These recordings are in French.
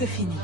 c'est fini.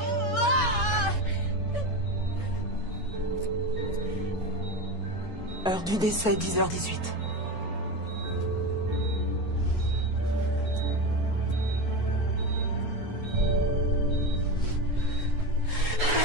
Heure du décès, 10h18.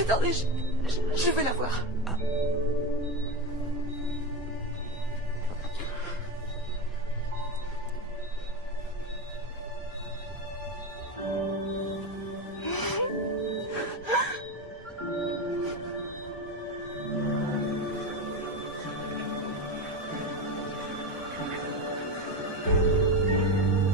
Attendez, je vais la voir. Ah.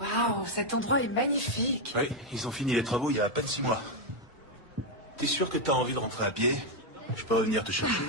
Waouh, cet endroit est magnifique. Oui, ils ont fini les travaux il y a à peine 6 mois. T'es sûr que t'as envie de rentrer à pied? Je peux revenir te chercher.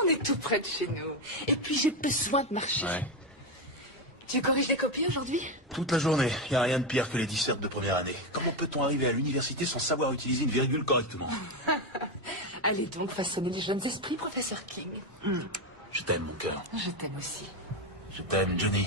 On est tout près de chez nous. Et puis j'ai besoin de marcher. Ouais. Tu corriges des copies aujourd'hui? Toute la journée. Il n'y a rien de pire que les dissertes de première année. Comment peut-on arriver à l'université sans savoir utiliser une virgule correctement? Allez donc façonner les jeunes esprits, professeur King. Je t'aime, mon cœur. Je t'aime aussi. Je t'aime, Johnny.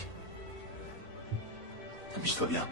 Amuse-toi bien.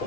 Tu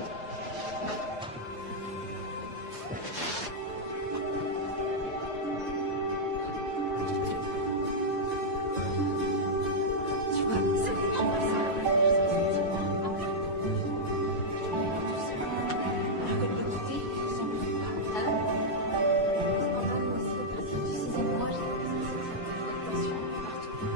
vois, c'est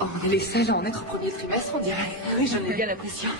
oh, on est les seuls à en être au premier trimestre, on dirait. Oui, j'en ai bien l'impression.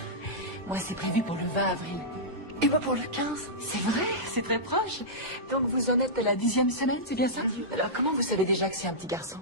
Moi, c'est prévu pour le 20 avril. Et moi pour le 15. C'est vrai, c'est très proche. Donc vous en êtes à la 10e semaine, c'est bien ça? Alors comment vous savez déjà que c'est un petit garçon?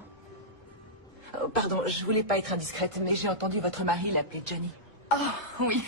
Oh, pardon, je voulais pas être indiscrète, mais j'ai entendu votre mari l'appeler Johnny. Oh, oui.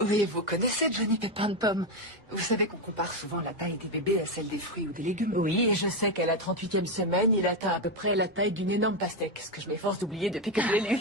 Oui, vous connaissez Johnny Pépin de Pomme. Vous savez qu'on compare souvent la taille des bébés à celle des fruits ou des légumes. Oui, et je sais qu'à la 38e semaine, il atteint à peu près la taille d'une énorme pastèque, ce que je m'efforce d'oublier depuis que je l'ai lu.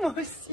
Moi aussi.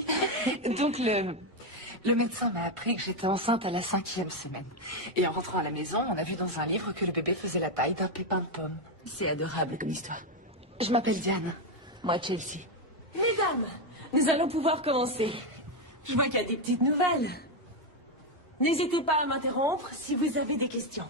Donc le médecin m'a appris que j'étais enceinte à la 5e semaine. Et en rentrant à la maison, on a vu dans un livre que le bébé faisait la taille d'un pépin de pomme. C'est adorable comme histoire. Je m'appelle Diane. Moi, Chelsea. Mesdames, nous allons pouvoir commencer. Je vois qu'il y a des petites nouvelles. N'hésitez pas à m'interrompre si vous avez des questions.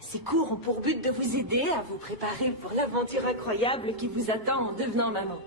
Ces cours ont pour but de vous aider à vous préparer pour l'aventure incroyable qui vous attend en devenant maman.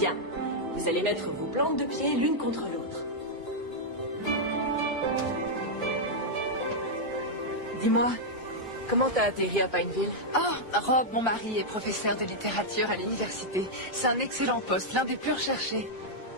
Bien, vous allez mettre vos plantes de pied l'une contre l'autre. Dis-moi, comment t'as atterri à Pineville? Oh, Rob, mon mari, est professeur de littérature à l'université. C'est un excellent poste, l'un des plus recherchés.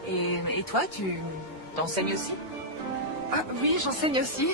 Et toi, tu t'enseignes aussi? Ah, oui, j'enseigne aussi.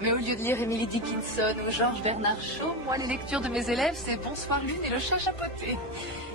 Mais au lieu de lire Emily Dickinson ou Georges Bernard Shaw, moi, les lectures de mes élèves, c'est Bonsoir Lune et Le Chat Chapeauté.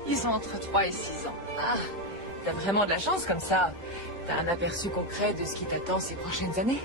Ils ont entre 3 et 6 ans. Ah, t'as vraiment de la chance comme ça. T'as un aperçu concret de ce qui t'attend ces prochaines années.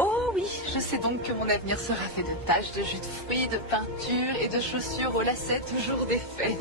Oh oui, je sais donc que mon avenir sera fait de taches de jus de fruits, de peinture et de chaussures aux lacets toujours défaits.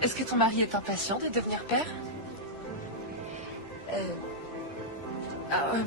Est-ce que ton mari est impatient de devenir père?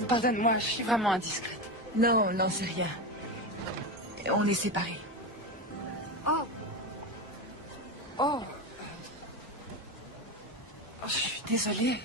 Pardonne-moi, je suis vraiment indiscrète. Non, non, c'est rien. On est séparés. Oh. Oh. Je suis désolée.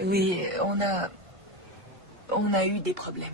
Oui, on a eu des problèmes.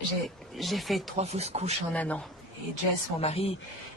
J'ai fait 3 fausses couches en un an. Et Jess, mon mari,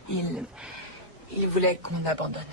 il voulait qu'on abandonne.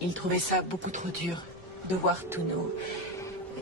Il trouvait ça beaucoup trop dur de voir tous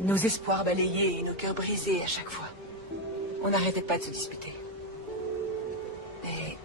nos espoirs balayés et nos cœurs brisés à chaque fois. On n'arrêtait pas de se disputer. Et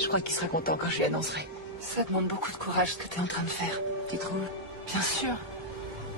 je crois qu'il sera content quand je lui annoncerai. Ça demande beaucoup de courage ce que tu es en train de faire, tu trouves? Bien sûr.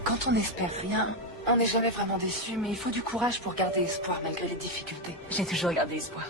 Quand on n'espère rien, on n'est jamais vraiment déçu, mais il faut du courage pour garder espoir malgré les difficultés. J'ai toujours gardé espoir.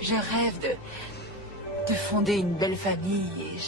Je rêve de fonder une belle famille et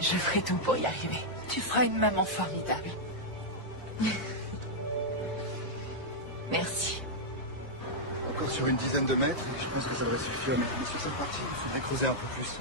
je ferai tout pour y arriver. Tu feras une maman formidable. Merci. Encore sur une dizaine de mètres, je pense que ça devrait suffire. Mais sur cette partie, il faudrait creuser un peu plus.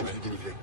Je vais déniveler.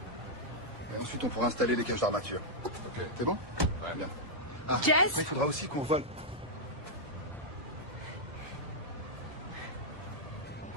Et ensuite, on pourra installer les cages d'armature. Ok. T'es bon? Ouais, bien. Ah, Jess? il faudra aussi qu'on vole.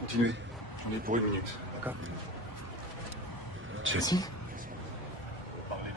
Continuez. J'en ai pour 1 minute, d'accord? Chelsea?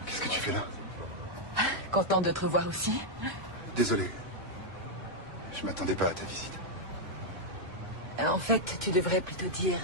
Qu'est-ce que tu fais là? Content de te revoir aussi. Désolé. Je m'attendais pas à ta visite. En fait, tu devrais plutôt dire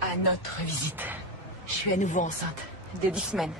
à notre visite. Je suis à nouveau enceinte, de 10 semaines.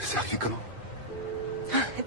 C'est arrivé comment?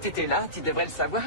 T'étais là, tu devrais le savoir.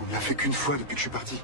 On ne l'a fait qu'une fois depuis que je suis parti.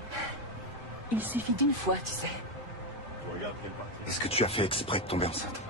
Il suffit d'une fois, tu sais. Est-ce que tu as fait exprès de tomber enceinte?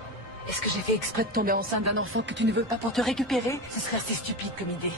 Est-ce que j'ai fait exprès de tomber enceinte d'un enfant que tu ne veux pas pour te récupérer? Ce serait assez stupide comme idée.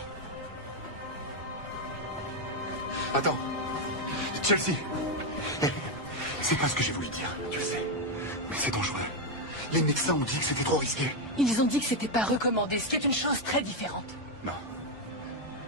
Attends. Chelsea. C'est pas ce que j'ai voulu dire, tu le sais. Mais c'est dangereux. Les médecins ont dit que c'était trop risqué. Ils ont dit que c'était pas recommandé, ce qui est une chose très différente. Non.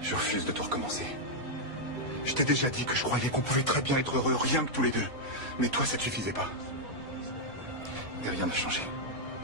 Je refuse de tout recommencer. Je t'ai déjà dit que je croyais qu'on pouvait très bien être heureux, rien que tous les deux. Mais toi, ça te suffisait pas. Et rien n'a changé.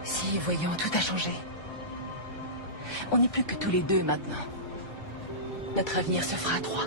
Si, voyons, tout a changé. On n'est plus que tous les deux maintenant. Notre avenir se fera à 3.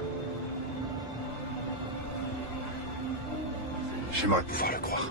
J'aimerais pouvoir le croire.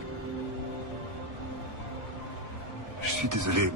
Je suis désolé,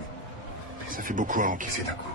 mais ça fait beaucoup à encaisser d'un coup.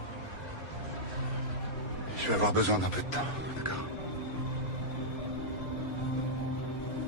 Je vais avoir besoin d'un peu de temps, d'accord?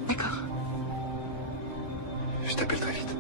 D'accord. Je t'appelle très vite.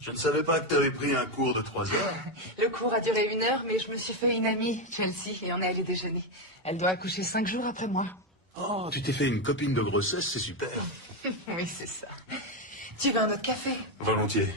Je ne savais pas que tu avais pris un cours de 3 heures. Le cours a duré 1 heure, mais je me suis fait une amie, Chelsea, et on est allé déjeuner. Elle doit accoucher 5 jours après moi. Oh, tu t'es fait une copine de grossesse, c'est super. Oui, c'est ça. Tu veux un autre café? Volontiers.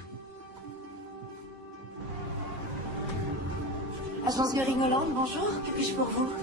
Agence Göring Hollande, bonjour. Que puis-je pour vous?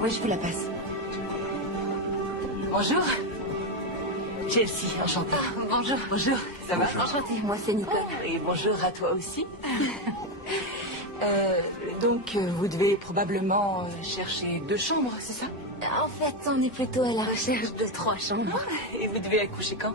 Oui, je vous la passe. Bonjour. Chelsea, enchantée. Bonjour. Bonjour, ça va? Enchantée, moi c'est Nicole. Et bonjour à toi aussi. Donc, vous devez probablement chercher 2 chambres, c'est ça? En fait, on est plutôt à la recherche de 3 chambres. Et vous devez accoucher quand?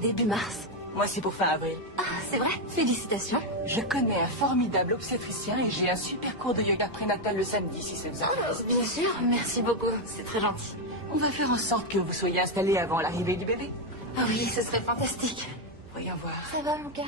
Début mars. Moi, c'est pour fin avril. Ah, c'est vrai? Félicitations. Je connais un formidable obstétricien et j'ai un super cours de yoga prénatal le samedi, si ça vous intéresse. Bien sûr, merci beaucoup. C'est très gentil. On va faire en sorte que vous soyez installés avant l'arrivée du bébé. Ah oui, ce serait fantastique. Voyons voir. Ça va, mon cœur?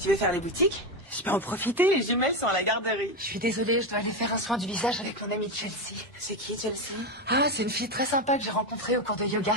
Tu veux faire les boutiques? Je peux en profiter, les jumelles sont à la garderie. Je suis désolée, je dois aller faire un soin du visage avec mon amie Chelsea. C'est qui, Chelsea? Ah, c'est une fille très sympa que j'ai rencontrée au cours de yoga.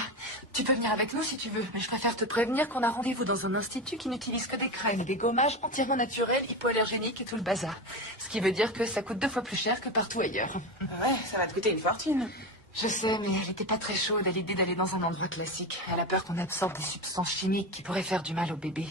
Tu peux venir avec nous si tu veux, mais je préfère te prévenir qu'on a rendez-vous dans un institut qui n'utilise que des crèmes et des gommages entièrement naturels, hypoallergéniques et tout le bazar. Ce qui veut dire que ça coûte 2 fois plus cher que partout ailleurs. Ouais, ça va te coûter une fortune. Je sais, mais elle n'était pas très chaude à l'idée d'aller dans un endroit classique. Elle a peur qu'on absorbe des substances chimiques qui pourraient faire du mal au bébé.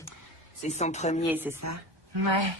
C'est son premier, c'est ça? Ouais.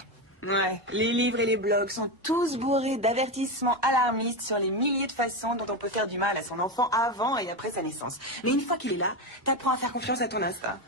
Ouais, les livres et les blogs sont tous bourrés d'avertissements alarmistes sur les milliers de façons dont on peut faire du mal à son enfant avant et après sa naissance. Mais une fois qu'il est là, t'apprends à faire confiance à ton instinct.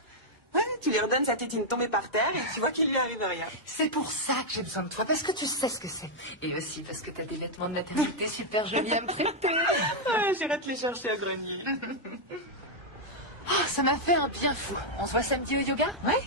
Ouais, tu lui redonnes sa tétine tombée par terre et tu vois qu'il lui arrive rien. C'est pour ça que j'ai besoin de toi, parce que tu sais ce que c'est. Et aussi parce que t'as des vêtements de maternité super jolis à me prêter. Ouais, j'irai te les chercher à grenier. Oh, ça m'a fait un bien fou. On se voit samedi au yoga? Ouais?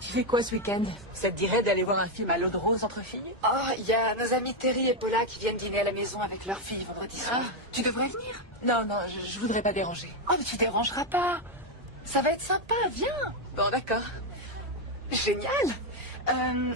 Tu fais quoi ce week-end? Ça te dirait d'aller voir un film à l'eau de rose entre filles? Oh, il y a nos amis Terry et Paula qui viennent dîner à la maison avec leur fille vendredi soir. Tu devrais venir. Non, non, je voudrais pas déranger. Oh, mais tu dérangeras pas. Ça va être sympa, viens. Bon, d'accord. Génial.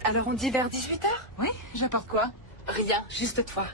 Alors on dit vers 18h? Oui, j'apporte quoi? Rien, juste toi.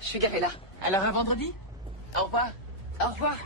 Je suis garée là. Alors à vendredi? Au revoir. Au revoir.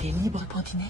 T'es libre pour dîner?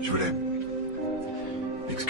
Je voulais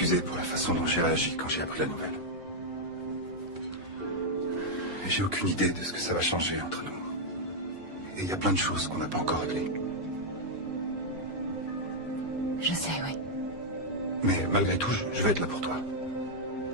m'excuser pour la façon dont j'ai réagi quand j'ai appris la nouvelle. Et j'ai aucune idée de ce que ça va changer entre nous. Et il y a plein de choses qu'on n'a pas encore réglées. Je sais, oui. Mais malgré tout, je vais être là pour toi.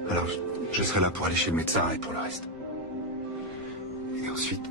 Alors, je serai là pour aller chez le médecin et pour le reste. Et ensuite,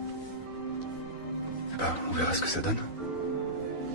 on verra ce que ça donne.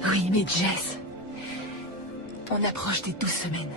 Oui, mais Jess, on approche des 12 semaines.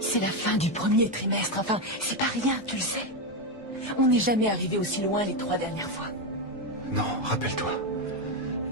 C'est la fin du premier trimestre. Enfin, c'est pas rien, tu le sais. On n'est jamais arrivé aussi loin les 3 dernières fois. Non, rappelle-toi.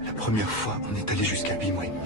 La première fois, on est allé jusqu'à 8 mois et demi.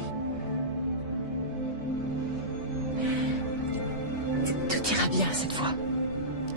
Tout ira bien cette fois.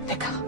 D'accord?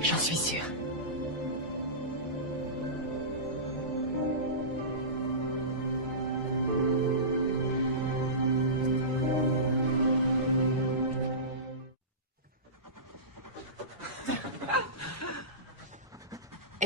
J'en suis sûre.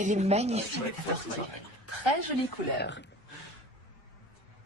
Elle est magnifique, ta tortue. Très jolie couleur.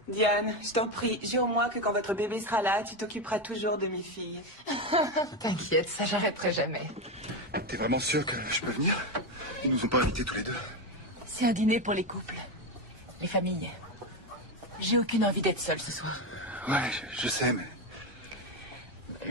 Diane, je t'en prie, jure-moi que quand votre bébé sera là, tu t'occuperas toujours de mes filles. T'inquiète, ça j'arrêterai jamais. T'es vraiment sûr que je peux venir? Ils nous ont pas invités tous les deux. C'est un dîner pour les couples, les familles. J'ai aucune envie d'être seule ce soir. Ouais, je sais, mais...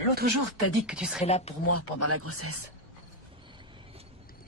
L'autre jour, t'as dit que tu serais là pour moi pendant la grossesse.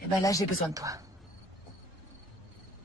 Eh ben là, j'ai besoin de toi.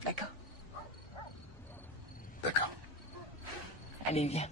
D'accord? D'accord. Allez, viens.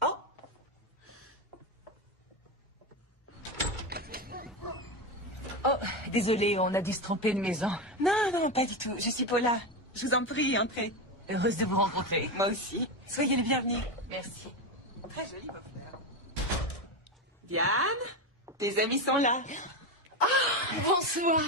Oh! Oh, désolée, on a dû se tromper de maison. Non, non, pas du tout. Je suis Paula. Je vous en prie, entrez. Heureuse de vous rencontrer. Moi aussi. Soyez les bienvenus. Merci. Très joli, vos fleurs. Diane, tes amis sont là. Bonsoir.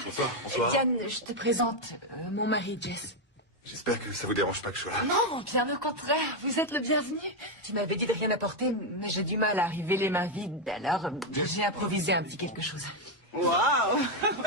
Bonsoir. Diane, je te présente mon mari, Jess. J'espère que ça vous dérange pas que je sois là. Non, bien au contraire, vous êtes le bienvenu. Tu m'avais dit de rien apporter, mais j'ai du mal à arriver les mains vides, alors j'ai improvisé un petit quelque chose. Waouh!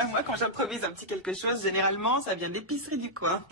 Moi, quand j'improvise un petit quelque chose, généralement, ça vient de l'épicerie du coin.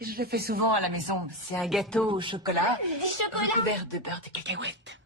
Je le fais souvent à la maison. C'est un gâteau au chocolat. Du chocolat? Recouvert de beurre de cacahuète.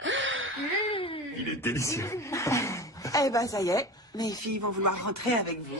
Il est délicieux. Eh ben, ça y est. Mes filles vont vouloir rentrer avec vous.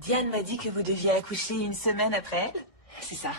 Diane m'a dit que vous deviez accoucher une semaine après elle. C'est ça.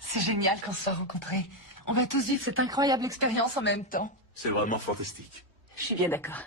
C'est génial qu'on se soit rencontrés. On va tous vivre cette incroyable expérience en même temps. C'est vraiment fantastique. Je suis bien d'accord.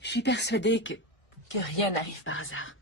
Je suis persuadée que rien n'arrive par hasard.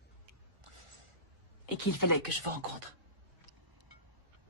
Et qu'il fallait que je vous rencontre.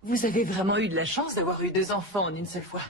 Vous avez vraiment eu de la chance d'avoir eu 2 enfants en une seule fois.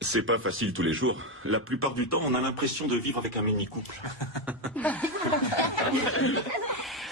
C'est pas facile tous les jours. La plupart du temps, on a l'impression de vivre avec un mini-couple.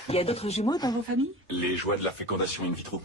Il y a d'autres jumeaux dans vos familles? Les joies de la fécondation in vitro.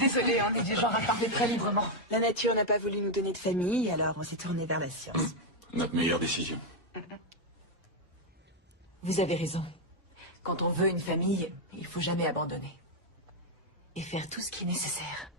Désolée, on est du genre à parler très librement. La nature n'a pas voulu nous donner de famille, alors on s'est tourné vers la science. Notre meilleure décision. Vous avez raison. Quand on veut une famille, il faut jamais abandonner. Et faire tout ce qui est nécessaire.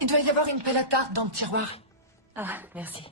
Il doit y avoir une pelle à tarte dans le tiroir. Ah, merci.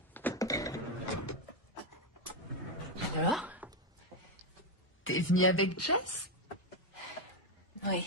Alors? T'es venue avec Jess? Oui.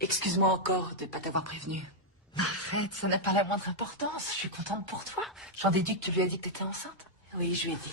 Excuse-moi encore de ne pas t'avoir prévenu. Arrête, ça n'a pas la moindre importance. Je suis contente pour toi. J'en déduis que tu lui as dit que t'étais enceinte. Oui, je lui ai dit.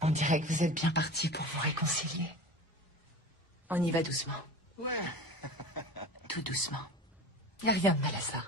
On dirait que vous êtes bien partis pour vous réconcilier. On y va doucement. Ouais. Tout doucement. Il n'y a rien de mal à ça.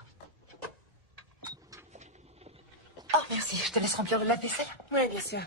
Oh, merci. Je te laisse remplir le lave-vaisselle. Oui, bien sûr.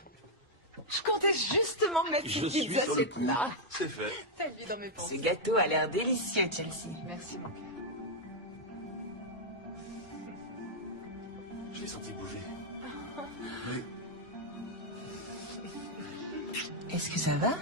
Je comptais justement mettre Je ces suis petites sur le coup. assiettes-là. C'est fait. T'as vu dans mes Ce pensées. gâteau a l'air délicieux, Chelsea. Merci, mon cœur. Je l'ai senti bouger. Oui. Est-ce que ça va?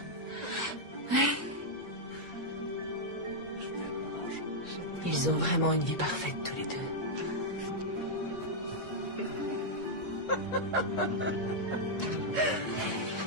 Ils ont vraiment une vie parfaite, tous les deux.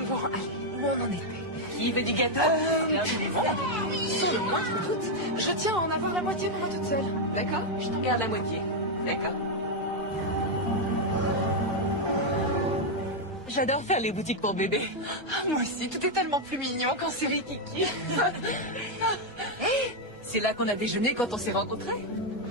Bon, allez, où on en était? Qui veut du gâteau? Sans le moindre doute. Je tiens à en avoir la moitié pour moi toute seule. D'accord? Je te garde la moitié. D'accord. J'adore faire les boutiques pour bébé. Moi aussi, tout est tellement plus mignon quand c'est Rikiki. C'est là qu'on a déjeuné quand on s'est rencontrés.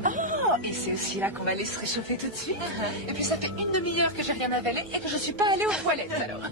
Oh, et c'est aussi là qu'on va aller se réchauffer tout de suite. Et puis ça fait une demi-heure que j'ai rien avalé et que je suis pas allée aux toilettes alors.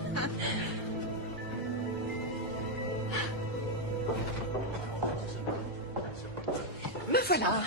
Me voilà.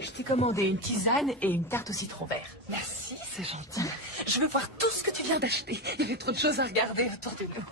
Je t'ai commandé une tisane et une tarte au citron vert. Merci, c'est gentil. Je veux voir tout ce que tu viens d'acheter. Il y avait trop de choses à regarder autour de nous.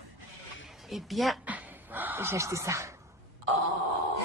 Eh bien, j'ai acheté ça. Oh,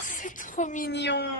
c'est trop mignon.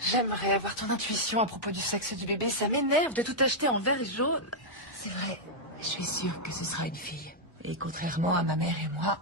J'aimerais avoir ton intuition à propos du sexe du bébé. Ça m'énerve de tout acheter en vert et jaune. C'est vrai, je suis sûre que ce sera une fille. Et contrairement à ma mère et moi,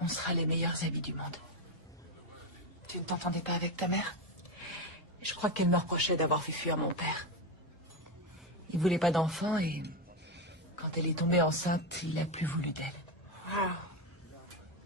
on sera les meilleurs amis du monde. Tu ne t'entendais pas avec ta mère? Je crois qu'elle me reprochait d'avoir fait fuir mon père. Il voulait pas d'enfant et quand elle est tombée enceinte, il n'a plus voulu d'elle.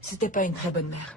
C'était pas une très bonne mère.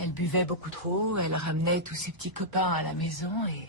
Elle buvait beaucoup trop, elle ramenait tous ses petits copains à la maison et...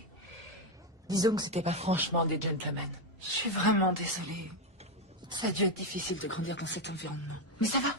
Disons que c'était pas franchement des gentlemen. Je suis vraiment désolée. Ça a dû être difficile de grandir dans cet environnement. Mais ça va.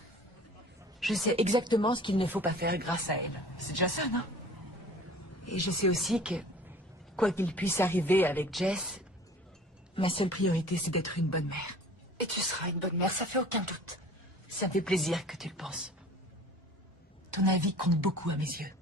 Je sais exactement ce qu'il ne faut pas faire grâce à elle. C'est déjà ça, non? Et je sais aussi que, quoi qu'il puisse arriver avec Jess, ma seule priorité, c'est d'être une bonne mère. Et tu seras une bonne mère, ça fait aucun doute. Ça me fait plaisir que tu le penses. Ton avis compte beaucoup à mes yeux.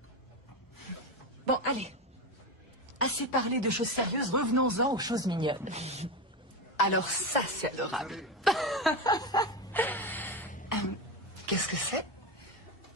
Bon, allez. Assez parlé de choses sérieuses, revenons-en aux choses mignonnes. Alors ça, c'est adorable. Qu'est-ce que c'est?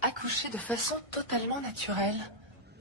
Accoucher de façon totalement naturelle.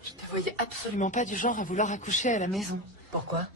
Je ne te voyais absolument pas du genre à vouloir accoucher à la maison. Pourquoi?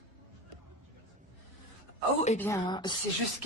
Oh, eh bien, c'est juste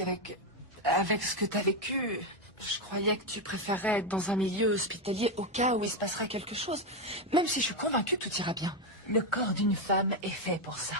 avec ce que tu as vécu, je croyais que tu préférais être dans un milieu hospitalier au cas où il se passera quelque chose. Même si je suis convaincue que tout ira bien. Le corps d'une femme est fait pour ça.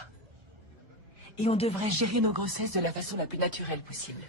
Et on devrait gérer nos grossesses de la façon la plus naturelle possible.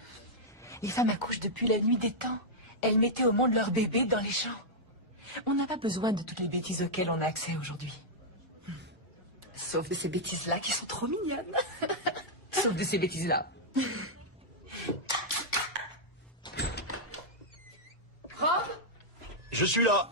Les femmes accouchent depuis la nuit des temps. Elles mettaient au monde leur bébé dans les champs. On n'a pas besoin de toutes les bêtises auxquelles on a accès aujourd'hui. Sauf de ces bêtises-là qui sont trop mignonnes. Sauf de ces bêtises-là. Rob? Je suis là.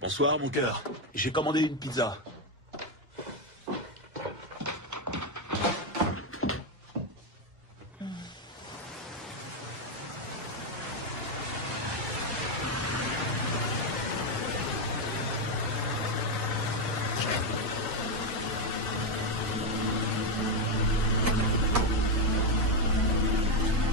Bonsoir, mon cœur. J'ai commandé une pizza.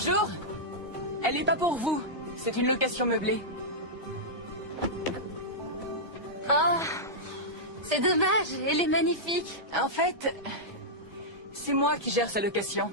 Bonjour. Elle n'est pas pour vous. C'est une location meublée. Oh, c'est dommage, elle est magnifique. En fait, c'est moi qui gère sa location.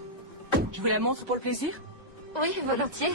Je vous la montre pour le plaisir? Oui, volontiers.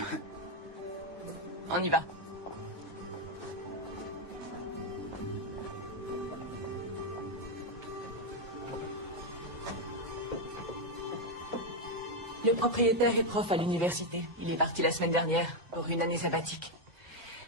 On y va. Le propriétaire est prof à l'université. Il est parti la semaine dernière pour une année sabbatique.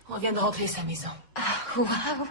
On vient de rentrer à sa maison. Ah, waouh.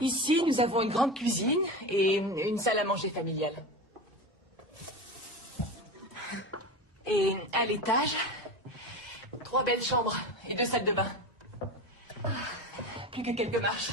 Ici, nous avons une grande cuisine et une salle à manger familiale. Et à l'étage, 3 belles chambres et 2 salles de bain. Plus que quelques marches.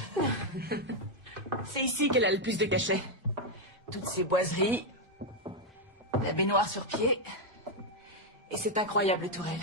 C'est ici qu'elle a le plus de cachets. Toutes ces boiseries, la baignoire sur pied et cette incroyable tourelle.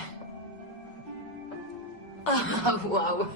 Ah, waouh.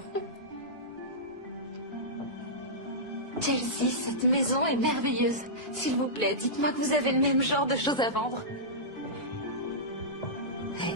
Chelsea, cette maison est merveilleuse. S'il vous plaît, dites-moi que vous avez le même genre de choses à vendre.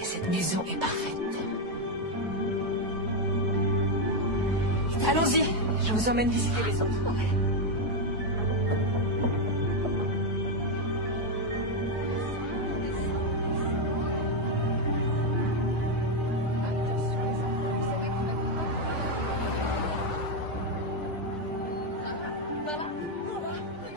Et cette maison est parfaite. Allons-y, je vous emmène visiter les autres. Ouais.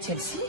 Chelsea?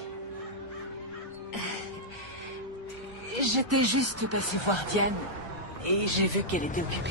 J'étais juste passée voir Diane et j'ai vu qu'elle était occupée.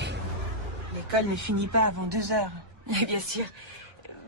L'école ne finit pas avant 2 heures. Mais bien sûr,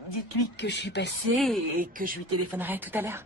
dites-lui que je suis passée et que je lui téléphonerai tout à l'heure.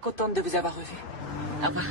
Contente de vous avoir revu. Au revoir.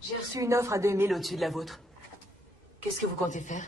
J'ai reçu une offre à 2000 au-dessus de la vôtre. Qu'est-ce que vous comptez faire?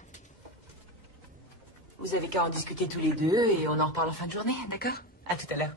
Vous avez qu'à en discuter tous les deux et on en reparle en fin de journée, d'accord? À tout à l'heure.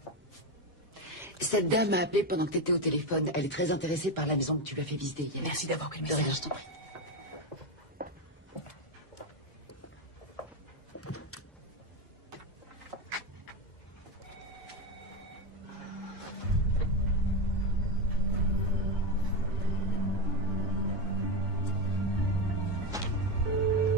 Cette dame m'a appelé pendant que t'étais au téléphone. Elle est très intéressée par la maison que tu lui as fait visiter. Merci d'avoir pris le De rien, message. je t'en prie.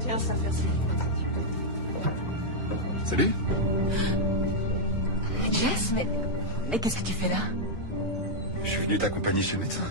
Tiens, ça fait ça. Salut. Jess, mais qu'est-ce que tu fais là? Je suis venu t'accompagner chez le médecin.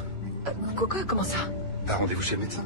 Quoi? Comment ça? T'as rendez-vous chez le médecin.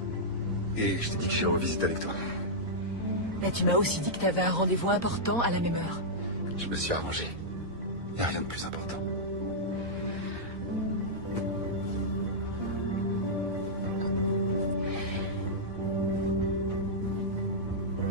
Et je t'ai dit que j'irais en visite avec toi. Mais tu m'as aussi dit que tu avais un rendez-vous important à la même heure. Je me suis arrangé. Il n'y a rien de plus important.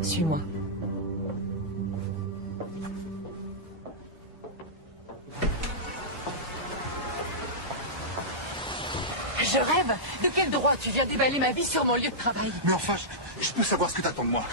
Suis-moi. Je rêve. De quel droit tu viens déballer ma vie sur mon lieu de travail? Mais enfin, je peux savoir ce que t'attends de moi.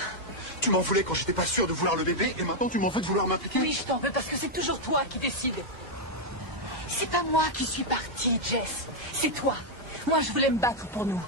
Tu m'en voulais quand j'étais pas sûr de vouloir le bébé, et maintenant tu m'en veux de vouloir m'impliquer. Oui, je t'en veux parce que c'est toujours toi qui décides. C'est pas moi qui suis partie, Jess. C'est toi. Moi, je voulais me battre pour nous.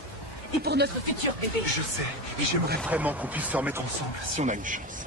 Et pour notre futur bébé. Je sais, et j'aimerais vraiment qu'on puisse se remettre ensemble si on a une chance.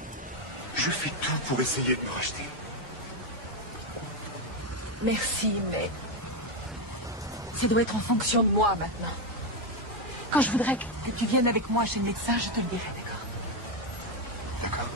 Je fais tout pour essayer de me racheter. Merci, mais... ça doit être en fonction de moi maintenant. Quand je voudrais que tu viennes avec moi chez le médecin, je te le dirai, d'accord? D'accord?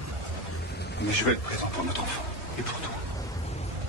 Mais je vais être présent pour notre enfant, et pour toi.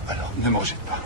Alors, ne me rejette pas.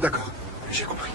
D'accord, j'ai compris.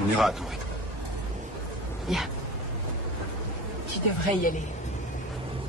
On ira à ton rythme. Bien. Tu devrais y aller.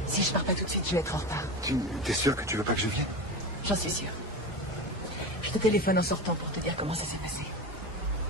Si je pars pas tout de suite, je vais être en retard. T'es sûr que tu veux pas que je vienne? J'en suis sûre. Je te téléphone en sortant pour te dire comment ça s'est passé.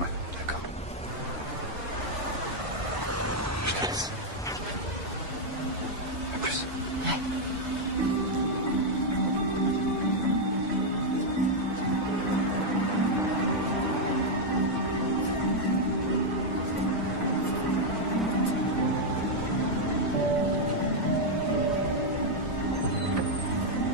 Ouais, d'accord. Je te laisse. À plus.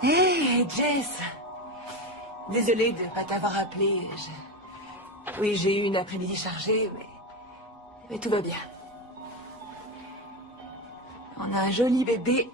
Hé, Jess. Désolée de ne pas t'avoir appelé. Oui, j'ai eu une après-midi chargée, mais Mais tout va bien. On a un joli bébé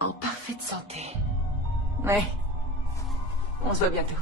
en parfaite santé. Ouais. On se voit bientôt.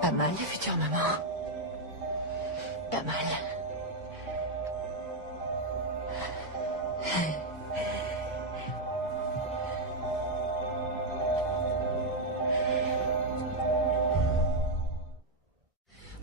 Pas mal, la future maman. Pas mal.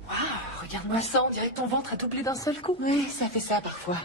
Waouh, regarde-moi ça, on dirait que ton ventre a doublé d'un seul coup. Oui, ça fait ça parfois.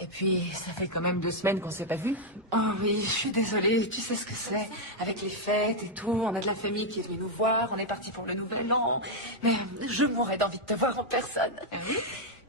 Et puis, ça fait quand même 2 semaines qu'on s'est pas vus. Oh oui, je suis désolée, tu sais ce que c'est. Avec les fêtes et tout, on a de la famille qui est venue nous voir, on est parti pour le nouvel an. Mais je mourrais d'envie de te voir en personne. Ah oui?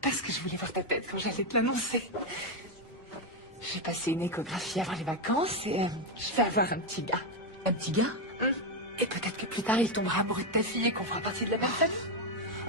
Parce que je voulais voir ta tête quand j'allais te l'annoncer. J'ai passé une échographie avant les vacances et je vais avoir un petit gars. Un petit gars? Et peut-être que plus tard, il tombera amoureux de ta fille et qu'on fera partie de la même famille.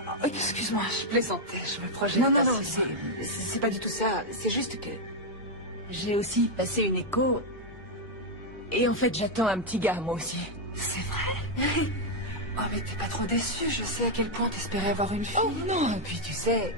Oh, excuse-moi, je plaisantais, je me projette. Non, c'est pas du tout ça. C'est juste que j'ai aussi passé une écho. Et en fait, j'attends un petit gars, moi aussi. C'est vrai? Oh, mais t'es pas trop déçue. Je sais à quel point t'espérais avoir une fille. Oh non, et puis tu sais,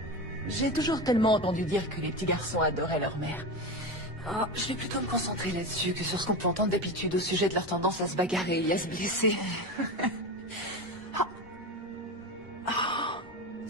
j'ai toujours tellement entendu dire que les petits garçons adoraient leur mère. Oh, je vais plutôt me concentrer là-dessus que sur ce qu'on peut entendre d'habitude au sujet de leur tendance à se bagarrer et à se blesser.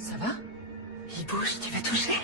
Ça va? Il bouge, tu veux toucher?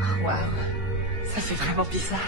Oh, waouh, ça fait vraiment bizarre.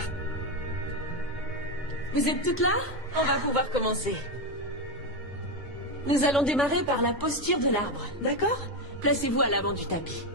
Vous êtes toutes là? On va pouvoir commencer. Nous allons démarrer par la posture de l'arbre, d'accord? Placez-vous à l'avant du tapis.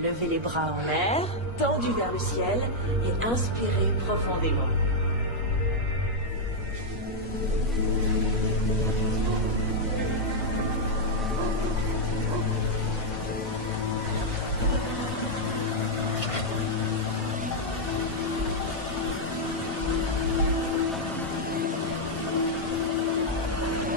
Levez les bras en l'air, tendus vers le ciel et inspirez profondément.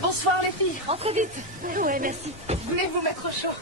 Bonsoir les filles, entrez vite. Ouais, merci. Venez vous mettre au chaud.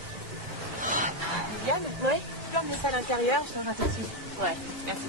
Viviane? Oui? Tu peux emmener ça à l'intérieur? Je change tout de suite. Ouais, merci.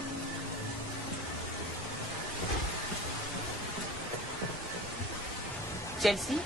Chelsea?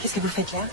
Qu'est-ce que vous faites là?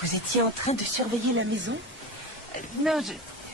Vous étiez en train de surveiller la maison? Non,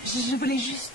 je voulais juste...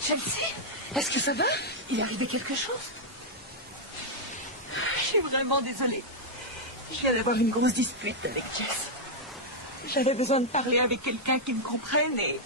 Chelsea, est-ce que ça va? Il est arrivé quelque chose? Je suis vraiment désolée. Je viens d'avoir une grosse dispute avec Jess. J'avais besoin de parler avec quelqu'un qui me comprenne et...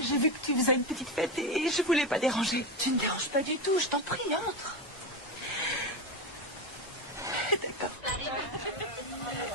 J'ai vu que tu faisais une petite fête et je voulais pas déranger. Tu ne déranges pas du tout, je t'en prie, entre. D'accord.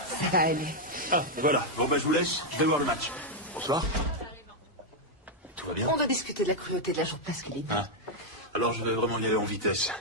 Ça va aller. Ah, voilà. Bon, ben, je vous laisse. Je vais voir le match. Bonsoir. Tout va bien? On va discuter de la cruauté de la journée masculine. Ah. Alors, je vais vraiment y aller en vitesse.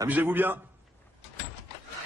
Amusez-vous bien.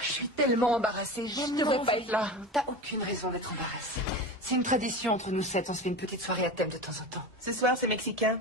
Je suis tellement embarrassée, je ne devrais pas être là. T'as aucune raison d'être embarrassée. C'est une tradition entre nous 7, on se fait une petite soirée à thème de temps en temps. Ce soir, c'est mexicain.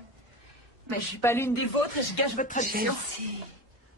Mais je suis pas l'une des vôtres et je gâche votre tradition. Chelsea,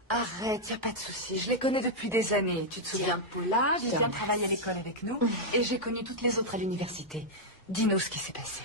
arrête, y a pas de souci. Je les connais depuis des années. Tu te souviens de Paula? Vivian travaille à l'école avec nous. Et j'ai connu toutes les autres à l'université. Dis-nous ce qui s'est passé.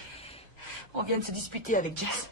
On vient de se disputer avec Jess.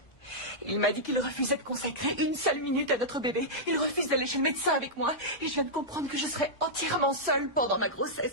Il m'a dit qu'il refusait de consacrer une seule minute à notre bébé. Il refuse d'aller chez le médecin avec moi. Et je viens de comprendre que je serai entièrement seule pendant ma grossesse.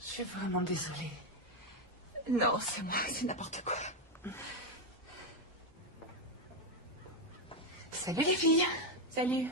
Je suis vraiment désolée. Non, c'est moi, c'est n'importe quoi. Salut les filles. Salut.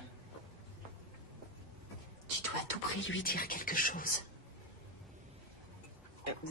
Tu dois à tout prix lui dire quelque chose.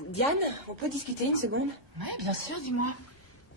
Diane, on peut discuter une seconde? Ouais, bien sûr, dis-moi.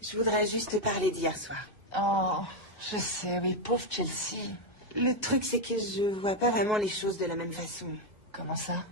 Je voudrais juste te parler d'hier soir. Oh, je sais, oui, pauvre Chelsea. Le truc, c'est que je vois pas vraiment les choses de la même façon. Comment ça?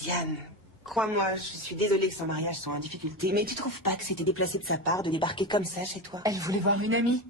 Diane, crois-moi, je suis désolée que son mariage soit en difficulté, mais tu trouves pas que c'était déplacé de sa part de débarquer comme ça chez toi? Elle voulait voir une amie.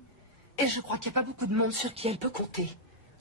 Et je crois qu'il n'y a pas beaucoup de monde sur qui elle peut compter.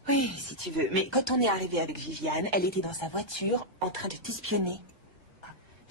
Oui, si tu veux. Mais quand on est arrivé avec Viviane, elle était dans sa voiture, en train de t'espionner.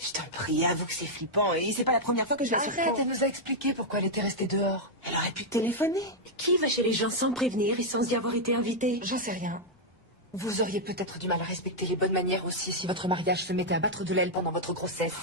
Je t'en prie, avoue que c'est flippant, et c'est pas la première fois que je la surprends. Arrête, elle nous a expliqué pourquoi elle était restée dehors. Elle aurait pu te téléphoner. Qui va chez les gens sans prévenir et sans y avoir été invité? J'en sais rien. Vous auriez peut-être du mal à respecter les bonnes manières aussi si votre mariage se mettait à battre de l'aile pendant votre grossesse.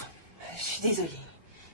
Je suis désolée.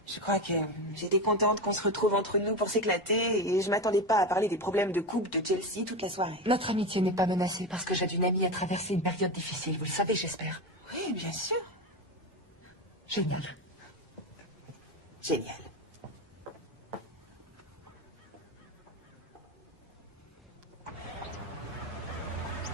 Je crois que j'étais contente qu'on se retrouve entre nous pour s'éclater, et je m'attendais pas à parler des problèmes de couple de Chelsea toute la soirée. Notre amitié n'est pas menacée parce que j'aide une amie à traverser une période difficile, vous le savez, j'espère. Oui, bien sûr. Génial. Génial.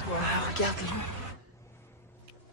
Wow, regarde-le.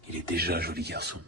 Il est déjà un joli garçon.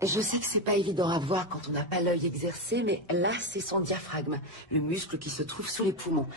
Je sais que c'est pas évident à voir quand on n'a pas l'œil exercé, mais là, c'est son diaphragme, le muscle qui se trouve sous les poumons.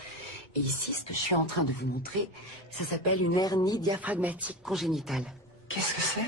Et ici, ce que je suis en train de vous montrer, ça s'appelle une hernie diaphragmatique congénitale. Qu'est-ce que c'est?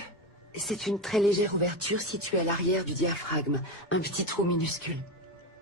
C'est une très légère ouverture située à l'arrière du diaphragme, un petit trou minuscule.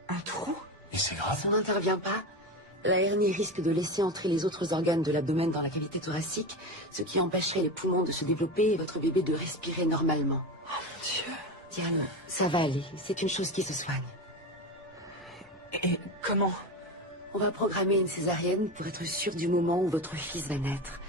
Un trou? Et c'est grave. Ça n'intervient pas. La hernie risque de laisser entrer les autres organes de l'abdomen dans la cavité thoracique, ce qui empêcherait les poumons de se développer et votre bébé de respirer normalement. Oh mon Dieu. Diane, ça va aller. C'est une chose qui se soigne. Et comment? On va programmer une césarienne pour être sûr du moment où votre fils va naître.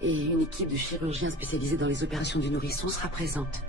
Et une équipe de chirurgiens spécialisés dans les opérations du nourrisson sera présente.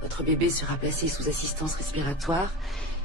Votre bébé sera placé sous assistance respiratoire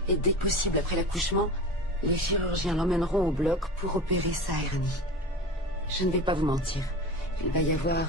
et dès que possible après l'accouchement, les chirurgiens l'emmèneront au bloc pour opérer sa hernie. Je ne vais pas vous mentir. Il va y avoir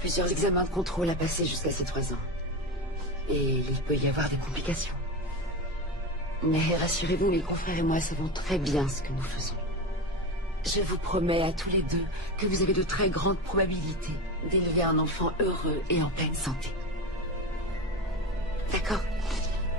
plusieurs examens de contrôle à passer jusqu'à ses 3 ans. Et il peut y avoir des complications. Mais rassurez-vous, mes confrères et moi savons très bien ce que nous faisons. Je vous promets à tous les deux que vous avez de très grandes probabilités d'élever un enfant heureux et en pleine santé. D'accord?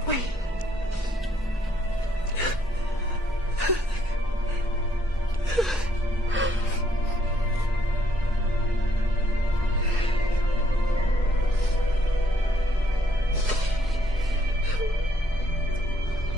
Oui.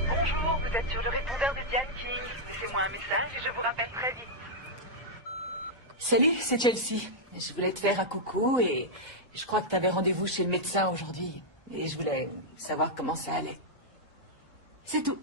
Bonjour, vous êtes sur le répondeur de Diane King. Laissez-moi un message et je vous rappelle très vite. Salut, c'est Chelsea. Je voulais te faire un coucou et je crois que tu avais rendez-vous chez le médecin aujourd'hui. Et je voulais savoir comment ça allait. C'est tout.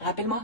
Rappelle-moi.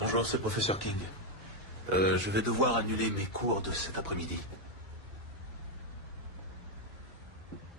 Bonjour, c'est le professeur King. Je vais devoir annuler mes cours de cet après-midi.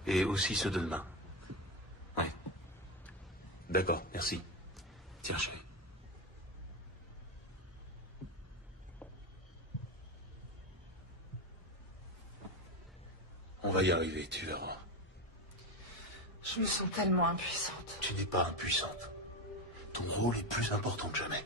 Et aussi ceux de demain. Ouais. D'accord, merci. Tiens, chérie. On va y arriver, tu verras. Je me sens tellement impuissante. Tu n'es pas impuissante. Ton rôle est plus important que jamais.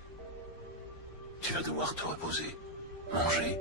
Tu vas devoir te reposer, manger,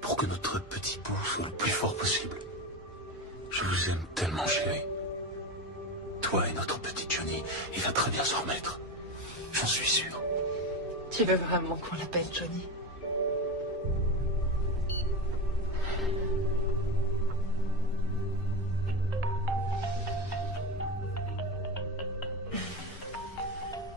pour que notre petit bout soit le plus fort possible. Je vous aime tellement, chérie. Toi et notre petit Johnny, il va très bien s'en remettre. J'en suis sûr. Tu veux vraiment qu'on l'appelle Johnny?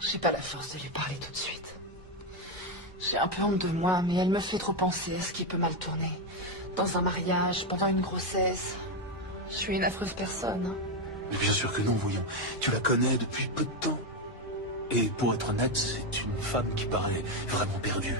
J'ai pas la force de lui parler tout de suite. J'ai un peu honte de moi, mais elle me fait trop penser à ce qui peut mal tourner. Dans un mariage, pendant une grossesse. Je suis une affreuse personne. Hein. Mais bien sûr que non, voyons. Tu la connais depuis peu de temps. Et pour être honnête, c'est une femme qui paraît vraiment perdue.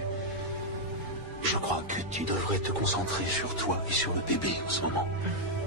Je crois que tu devrais te concentrer sur toi et sur le bébé en ce moment.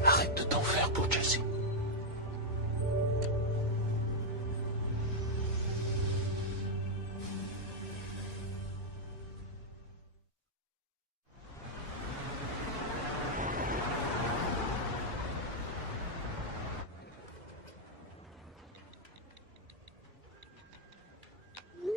Arrête de t'en faire pour Chelsea.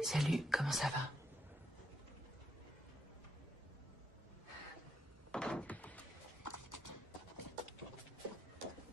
Salut, comment ça va?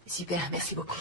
Super, merci beaucoup.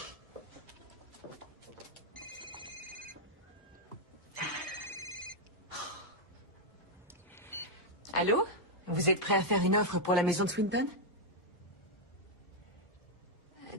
Allô? Vous êtes prêt à faire une offre pour la maison de Swinton?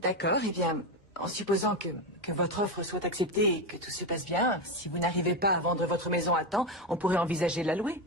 D'accord, eh bien, en supposant que votre offre soit acceptée et que tout se passe bien, si vous n'arrivez pas à vendre votre maison à temps, on pourrait envisager de la louer.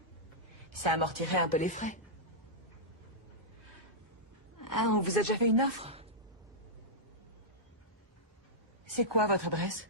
Ça amortirait un peu les frais. Ah, on vous a déjà fait une offre? C'est quoi votre adresse?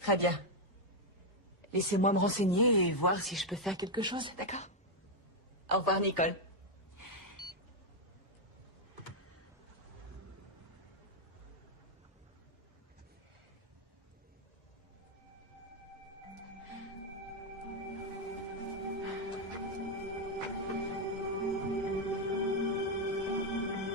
Très bien. Laissez-moi me renseigner et voir si je peux faire quelque chose, d'accord? Au revoir, Nicole.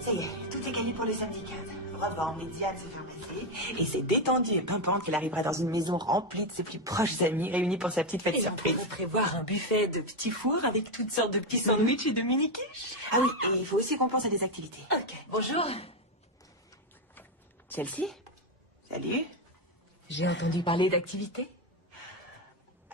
Ça y est, tout est gagné pour le samedi 15. Bravo, emmener Diane se faire passer. Et c'est détendu et pimpante qu'elle arrivera dans une maison remplie de ses plus proches amis réunis pour sa petite fête surprise. On pourrait prévoir un buffet de petits fours avec toutes sortes de petits sandwichs et de mini-quiches. Ah oui, et il faut aussi qu'on pense à des activités. Ok, bonjour. Chelsea? Salut. J'ai entendu parler d'activités?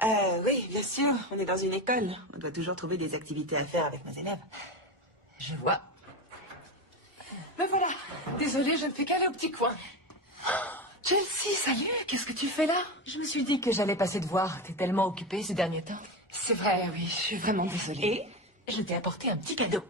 Oui, bien sûr. On est dans une école. On doit toujours trouver des activités à faire avec nos élèves. Je vois. Me voilà. Désolée, je ne fais qu'aller au petit coin. Chelsea, salut. Qu'est-ce que tu fais là? Je me suis dit que j'allais passer te voir. T'es tellement occupée ces derniers temps. C'est vrai, oui. Je suis vraiment désolée. Et je t'ai apporté un petit cadeau.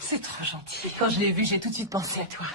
C'est trop gentil. Quand je l'ai vu, j'ai tout de suite pensé à toi.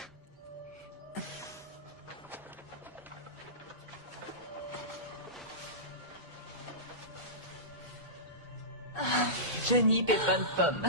Johnny Pépin Pomme.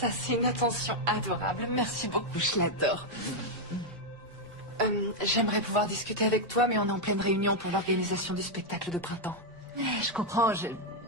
Ça, c'est une attention adorable. Merci beaucoup, je l'adore. J'aimerais pouvoir discuter avec toi, mais on est en pleine réunion pour l'organisation du spectacle de printemps. Je comprends,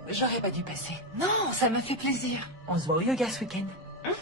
j'aurais pas dû passer. Non, ça m'a fait plaisir. On se voit au yoga ce week-end.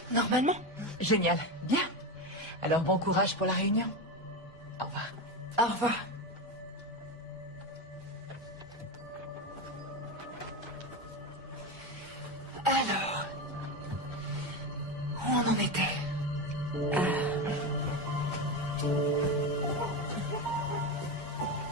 Normalement. Génial. Bien. Alors, bon courage pour la réunion. Au revoir. Au revoir. Alors, où on en était?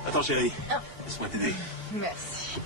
Attends, chérie. Laisse-moi t'aider. Merci.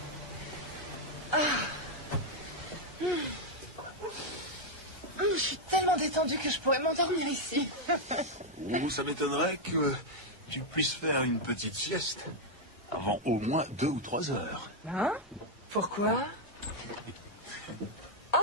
Je suis tellement détendue que je pourrais m'endormir ici. Ou ça m'étonnerait que tu puisses faire une petite sieste avant au moins 2 ou 3 heures. Hein? Pourquoi? Oh!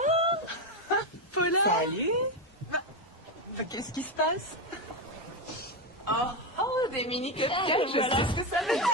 Paula! Salut. Qu'est-ce qui se passe? Oh, des mini cupcakes, je sais ce que ça veut dire.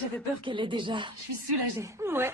J'avais peur qu'elle l'ait déjà. Je suis soulagée. Ouais.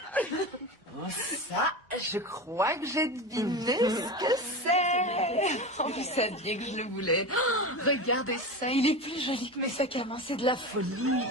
Oh, ça, je crois que j'ai deviné ce que c'est. Oh, vous saviez que je le voulais. Oh, regardez ça, il est plus joli que mes sacs à main, c'est de la folie.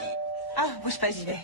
Ah, bouge pas, j'y vais.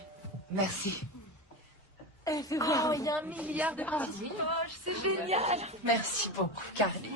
Merci. Oh, il y a 1 milliard de petites poches, c'est génial. Merci beaucoup, Carly.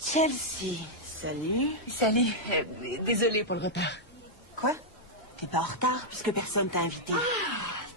Chelsea, salut. Salut, désolée pour le retard. Quoi? T'es pas en retard puisque personne t'a invité.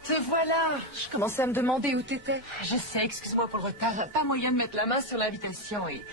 Te voilà. Je commençais à me demander où t'étais. Je sais, excuse-moi pour le retard. Pas moyen de mettre la main sur l'invitation et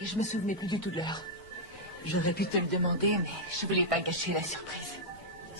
je me souvenais plus du tout de l'heure. J'aurais pu te le demander, mais je voulais pas gâcher la surprise.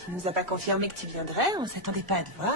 Tu nous as pas confirmé que tu viendrais, on s'attendait pas à te voir.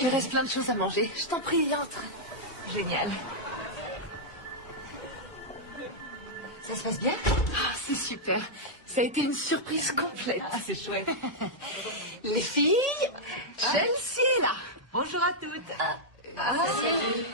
Il reste plein de choses à manger. Je t'en prie, entre. Génial. Ça se passe bien? Ah, c'est super. Ça a été une surprise complète. Ah, c'est chouette. Les filles, Chelsea est là. Bonjour à toutes. Salut.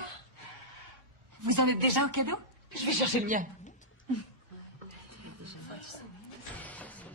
Vous en êtes déjà au cadeau? Je vais chercher le mien.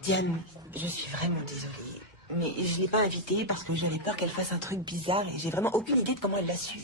Diane, je suis vraiment désolée. Mais je l'ai pas invitée parce que j'avais peur qu'elle fasse un truc bizarre et j'ai vraiment aucune idée de comment elle l'a su.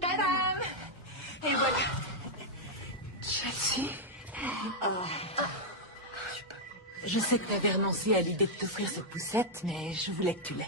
Tadam! Et voilà. Chelsea. Je sais que t'avais renoncé à l'idée de t'offrir cette poussette, mais je voulais que tu l'aies.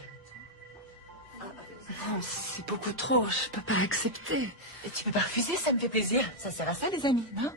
Non, c'est beaucoup trop, je peux pas accepter. Et tu peux pas refuser, ça me fait plaisir. Ça sert à ça, les amis, non?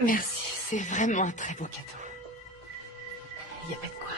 Merci, c'est vraiment un très beau cadeau. Il y a pas de quoi.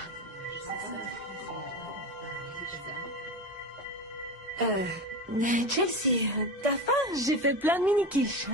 Chelsea, t'as faim? J'ai fait plein de mini-quiches.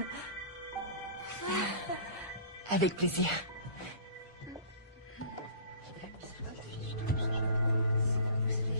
Avec plaisir.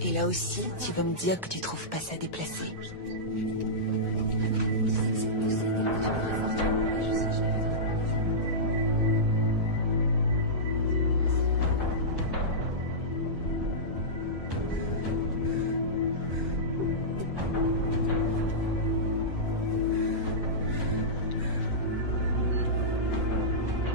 Et là aussi, tu vas me dire que tu trouves pas ça déplacé.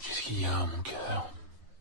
Qu'est-ce qu'il y a, mon cœur?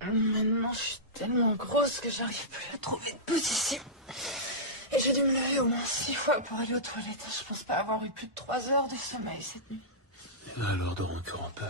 Maintenant, je suis tellement grosse que j'arrive plus à trouver de position. Et j'ai dû me lever au moins 6 fois pour aller aux toilettes. Je pense pas avoir eu plus de 3 heures de sommeil cette nuit. Et là, alors, dors encore un peu.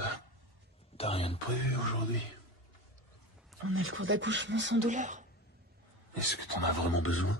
T'as rien de prévu aujourd'hui? On a le cours d'accouchement sans douleur. Est-ce que t'en as vraiment besoin?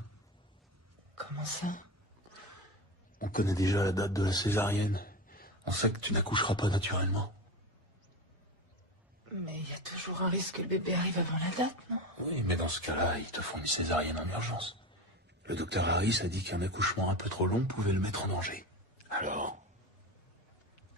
Comment ça? On connaît déjà la date de la césarienne. On sait que tu n'accoucheras pas naturellement. Mais il y a toujours un risque que le bébé arrive avant la date, non? Oui, mais dans ce cas-là, ils te font une césarienne en urgence. Le docteur Harris a dit qu'un accouchement un peu trop long pouvait le mettre en danger. Alors?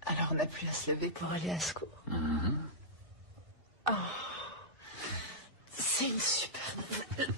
Alors on n'a plus à se lever pour aller à secours. Oh, c'est une super nouvelle.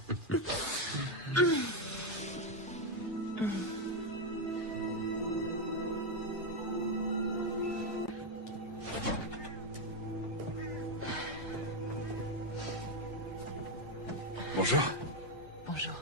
Bonjour. Bonjour.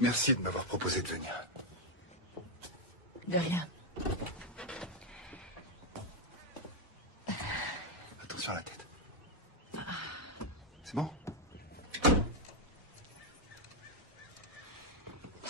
Merci de m'avoir proposé de venir. De rien. Attention à la tête. C'est bon?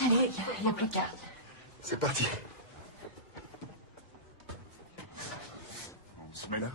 Allez, il n'y a plus qu'à. C'est parti. On se met là?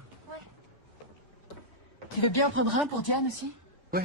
Tu veux bien prendre un pour Diane aussi? Oui.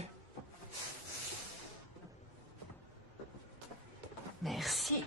Merci.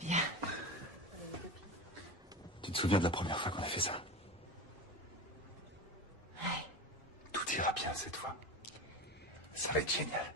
Bien. Tu te souviens de la première fois qu'on a fait ça? Ouais. Tout ira bien cette fois. Ça va être génial.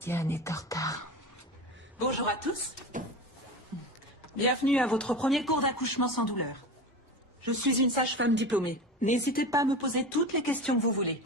Diane est en retard. Bonjour à tous. Bienvenue à votre premier cours d'accouchement sans douleur. Je suis une sage-femme diplômée. N'hésitez pas à me poser toutes les questions que vous voulez.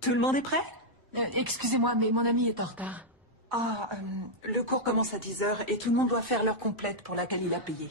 Tout le monde est prêt? Excusez-moi, mais mon ami est en retard. Le cours commence à 10h et tout le monde doit faire l'heure complète pour laquelle il a payé.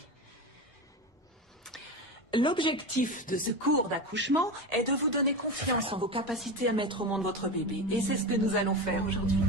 L'objectif de ce cours d'accouchement est de vous donner confiance en vos capacités à mettre au monde votre bébé. Et c'est ce que nous allons faire aujourd'hui.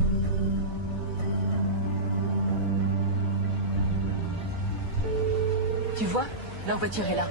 Tu vois, leur voiture est là.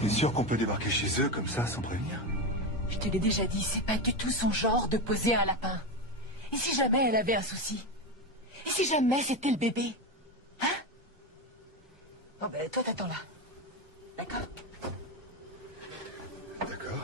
T'es sûr qu'on peut débarquer chez eux comme ça sans prévenir? Je te l'ai déjà dit, c'est pas du tout son genre de poser un lapin. Et si jamais elle avait un souci? Et si jamais c'était le bébé? Hein? Bon ben, toi t'attends là. D'accord? D'accord.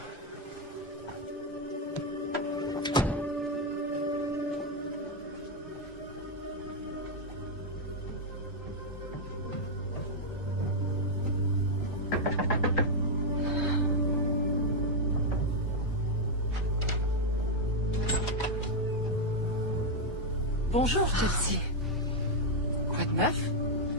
Bonjour, Chelsea. Quoi de neuf?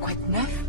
Quoi de neuf?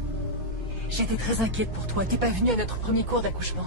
J'étais très inquiète pour toi. T'es pas venue à notre premier cours d'accouchement.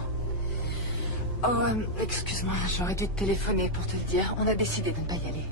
Oh, excuse-moi, j'aurais dû te téléphoner pour te le dire. On a décidé de ne pas y aller.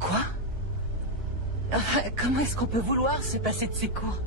Quoi? Enfin, comment est-ce qu'on peut vouloir se passer de ces cours?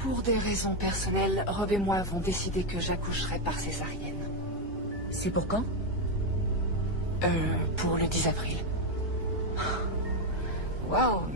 Pour des raisons personnelles, Rob et moi avons décidé que j'accoucherai par césarienne. C'est pour quand? Pour le 10 avril. Waouh,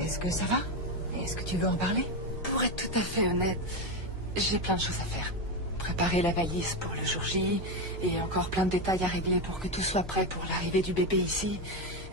est-ce que ça va? Est-ce que tu veux en parler? Pour être tout à fait honnête, j'ai plein de choses à faire. Préparer la valise pour le jour J, et encore plein de détails à régler pour que tout soit prêt pour l'arrivée du bébé ici.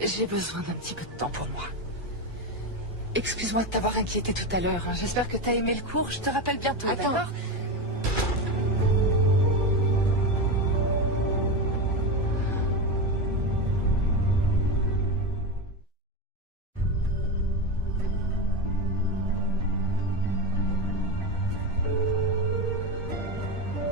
J'ai besoin d'un petit peu de temps pour moi. Excuse-moi de t'avoir inquiété tout à l'heure. J'espère que t'as aimé le cours. Je te rappelle bientôt, Attends. d'accord?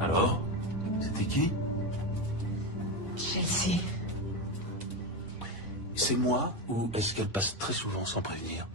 Alors? C'était qui? Chelsea. C'est moi ou est-ce qu'elle passe très souvent sans prévenir?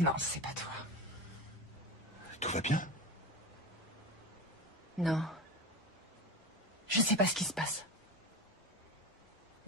Non, c'est pas toi. Tout va bien? Non. Je sais pas ce qui se passe.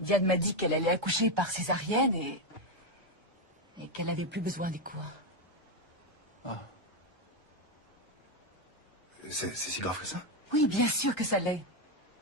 Diane m'a dit qu'elle allait accoucher par césarienne et qu'elle n'avait plus besoin des cours. C'est si grave que ça? Oui, bien sûr que ça l'est.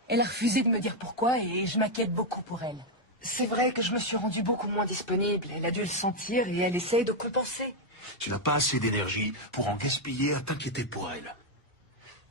Elle a refusé de me dire pourquoi et je m'inquiète beaucoup pour elle. C'est vrai que je me suis rendue beaucoup moins disponible. Elle a dû le sentir et elle essaye de compenser. Tu n'as pas assez d'énergie pour en gaspiller à t'inquiéter pour elle.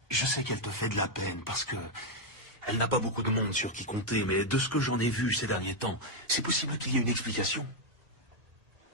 Je sais qu'elle te fait de la peine parce que elle n'a pas beaucoup de monde sur qui compter, mais de ce que j'en ai vu ces derniers temps, c'est possible qu'il y ait une explication.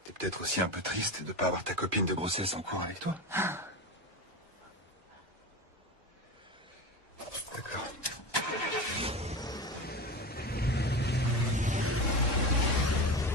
T'es peut-être aussi un peu triste de ne pas avoir ta copine de grossesse en cours avec toi. D'accord.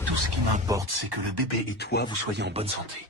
Tout ce qui m'importe, c'est que le bébé et toi, vous soyez en bonne santé.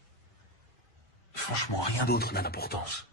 Franchement, rien d'autre n'a d'importance.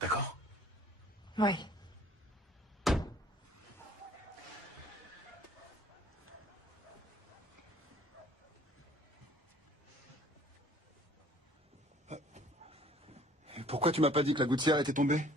D'accord? Oui. Et pourquoi tu m'as pas dit que la gouttière était tombée?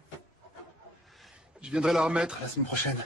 Je viendrai la remettre la semaine prochaine.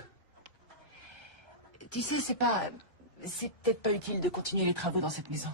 Tu sais, c'est peut-être pas utile de continuer les travaux dans cette maison.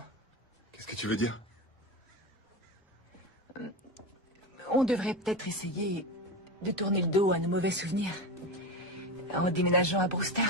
Qu'est-ce que tu veux dire? On devrait peut-être essayer de tourner le dos à nos mauvais souvenirs. En déménageant à Brewster.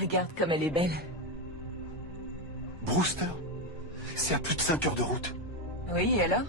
Regarde comme elle est belle. Brewster? C'est à plus de 5 heures de route. Oui, et alors?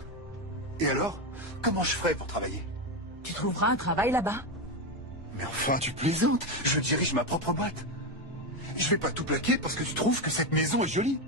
Et alors? Comment je ferai pour travailler? Tu trouveras un travail là-bas? Mais enfin, tu plaisantes. Je dirige ma propre boîte. Je vais pas tout plaquer parce que tu trouves que cette maison est jolie.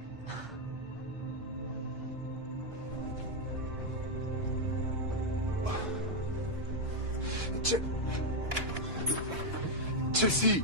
Chelsea!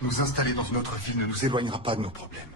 Nous installer dans une autre ville ne nous éloignera pas de nos problèmes.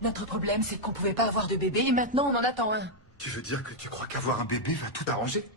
Notre problème, c'est qu'on pouvait pas avoir de bébé et maintenant on en attend un. Tu veux dire que tu crois qu'avoir un bébé va tout arranger?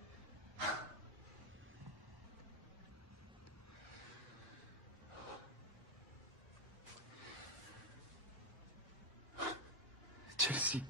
Chelsea,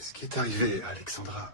ce qui est arrivé à Alexandra,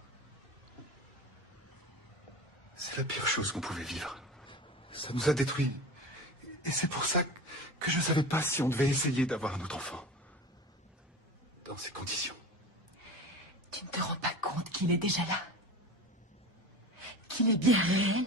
c'est la pire chose qu'on pouvait vivre. Ça nous a détruits. Et c'est pour ça que je ne savais pas si on devait essayer d'avoir un autre enfant. Dans ces conditions. Tu ne te rends pas compte qu'il est déjà là? Qu'il est bien réel?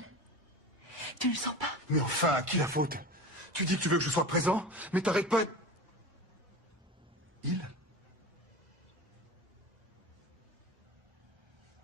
Tu le sens pas? Mais enfin, à qui la faute? Tu dis que tu veux que je sois présent, mais t'arrêtes pas... Il?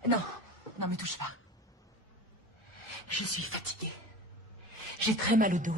Non, non, me touche pas. Je suis fatiguée. J'ai très mal au dos.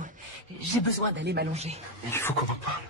J'ai besoin d'aller m'allonger. Il faut qu'on en parle.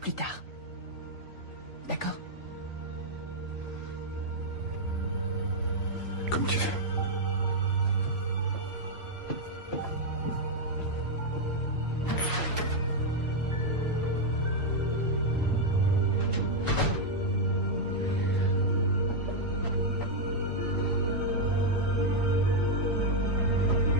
Plus tard. D'accord? Comme tu veux.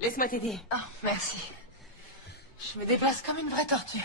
Laisse-moi t'aider. Oh, merci. Je me déplace comme une vraie tortue.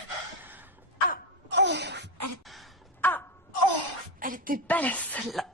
Elle était belle, celle-là.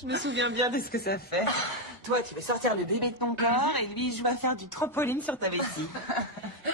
Je me souviens bien de ce que ça fait. Toi, tu veux sortir le bébé de ton corps et lui, il joue à faire du trampoline sur ta vessie.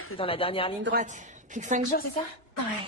C'est dans la dernière ligne droite. Plus que 5 jours, c'est ça? Ouais.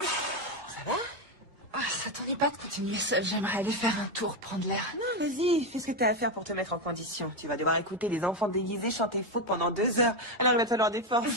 Ça va? Ça t'ennuie pas de continuer seule? J'aimerais aller faire un tour, prendre l'air. Non, vas-y, fais ce que t'as à faire pour te mettre en condition. Tu vas devoir écouter des enfants déguisés chanter faux pendant 2 heures. Alors il va te falloir des forces.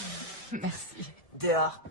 Merci. Dehors.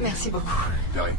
Merci beaucoup. De rien.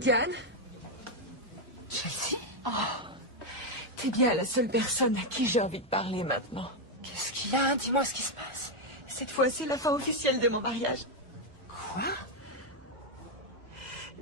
Diane, Chelsea? t'es bien la seule personne à qui j'ai envie de parler maintenant. Qu'est-ce qu'il y a? Dis-moi ce qui se passe. Cette fois, c'est la fin officielle de mon mariage. Quoi?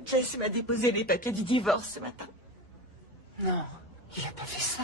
Jess m'a déposé les papiers du divorce ce matin. Non, il a pas fait ça.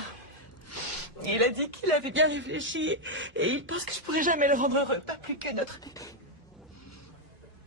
Il a dit qu'il avait bien réfléchi et il pense que je pourrais jamais le rendre heureux, pas plus que notre bébé.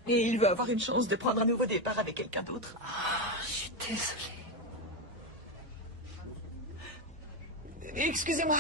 Et il veut avoir une chance de prendre un nouveau départ avec quelqu'un d'autre. Je suis désolée. Excusez-moi.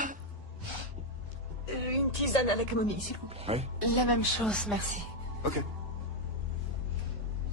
Une tisane à la camomille, s'il vous plaît. Oui. La même chose, merci. Ok.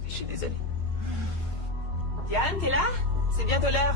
Je suis désolée. Diane, t'es là? C'est bientôt l'heure.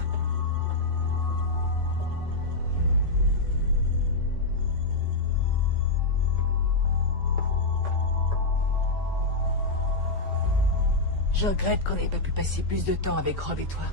Je regrette qu'on n'ait pas pu passer plus de temps avec Rob et toi.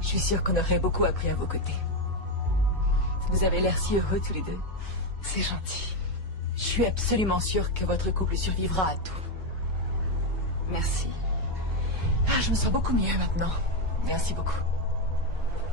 Je suis sûre qu'on aurait beaucoup appris à vos côtés. Vous avez l'air si heureux tous les deux. C'est gentil. Je suis absolument sûre que votre couple survivra à tout. Merci. Je me sens beaucoup mieux maintenant. Merci beaucoup.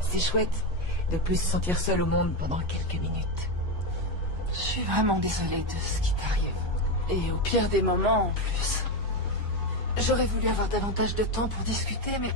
C'est chouette de plus se sentir seule au monde pendant quelques minutes. Je suis vraiment désolée de ce qui t'arrive. Et au pire des moments, en plus. J'aurais voulu avoir davantage de temps pour discuter, mais...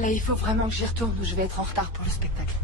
Là, il faut vraiment que j'y retourne ou je vais être en retard pour le spectacle.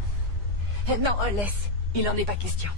Non, laisse. Il n'en est pas question.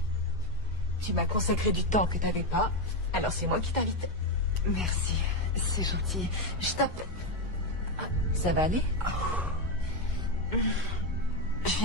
Tu m'as consacré du temps que tu n'avais pas, alors c'est moi qui t'invite. Merci, c'est gentil. Je t'appelle... Ça va aller? Je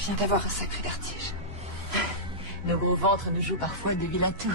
viens d'avoir un sacré vertige. Nos gros ventres nous jouent parfois de vilains tours.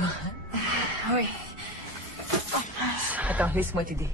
Oui. Attends, laisse-moi t'aider.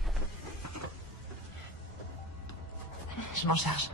Je m'en charge.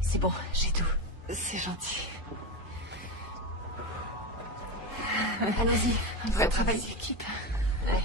C'est bon, j'ai tout. C'est gentil. Allons-y, Un vrai travail d'équipe. Ouais.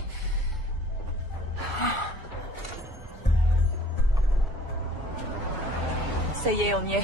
Ça y est, on y est.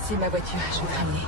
C'est ma voiture, je vais te ramener.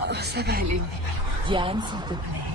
Oh, ça va aller, on n'est pas loin. Diane, s'il te plaît.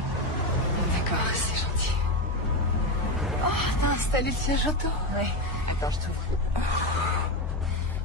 D'accord, c'est gentil. Oh, t'as installé le siège auto? Ouais. Attends, je t'ouvre.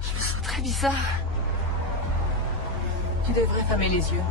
Je me sens très bizarre. Tu devrais fermer les yeux.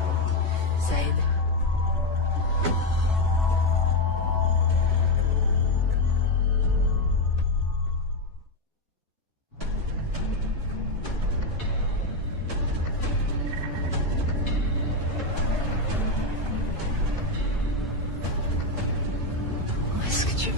Ça aide.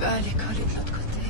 vas à l'école et de l'autre côté,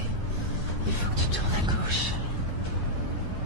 il faut que tu tournes à gauche.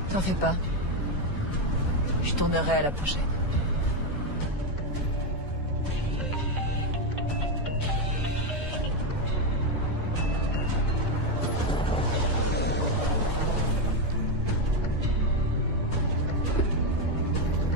T'en fais pas. Je tournerai à la prochaine.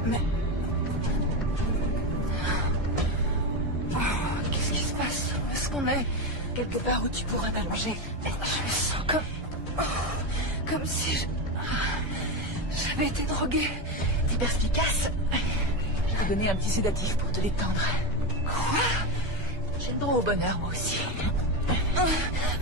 Mais... Oh, qu'est-ce qui se passe? Où est-ce qu'on est? Quelque part où tu pourras t'allonger. Je me sens comme si j'avais été droguée. T'es perspicace. Je t'ai donné un petit sédatif pour te détendre. Quoi? J'ai le droit au bonheur, moi aussi.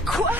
Quoi?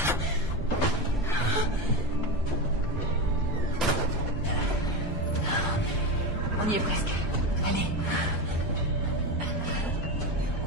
On y est presque. Allez.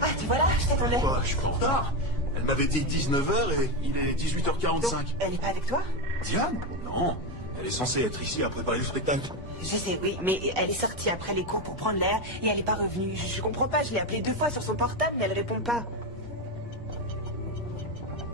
Ah, tu vois là, je t'attendais. Quoi, je suis en retard? Elle m'avait dit 19h et il est 18h45. Donc, elle est pas avec toi? Diane? Non, elle est censée être ici à préparer le spectacle. Je sais, oui, mais elle est sortie après les cours pour prendre l'air et elle est pas revenue. Je comprends pas, je l'ai appelée 2 fois sur son portable, mais elle répond pas.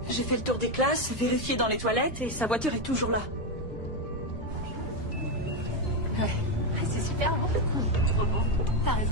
J'ai fait le tour des classes, vérifié dans les toilettes et sa voiture est toujours là. Ouais, c'est super bon. Trop bon. T'as raison.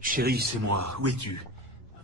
Chérie, c'est moi. Où es-tu?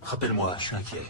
Rappelle-moi, je suis inquiet.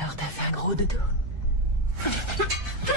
Alors, t'as fait un gros dodo.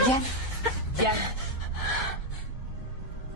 Diane, Diane.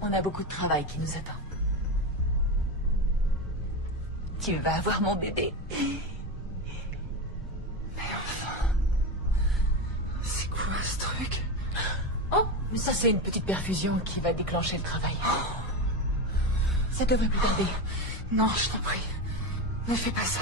On a beaucoup de travail qui nous attend. Tu vas avoir mon bébé. Mais enfin... C'est quoi ce truc? Oh, mais ça c'est une petite perfusion qui va déclencher le travail. Ça devrait plus tarder. Non, je t'en prie. Ne fais pas ça.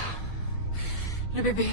Le bébé,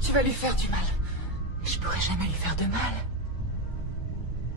tu vas lui faire du mal. Je pourrais jamais lui faire de mal.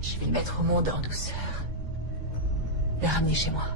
Je vais le mettre au monde en douceur. Le ramener chez moi.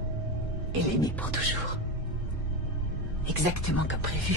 Et l'aimer pour toujours. Exactement comme prévu.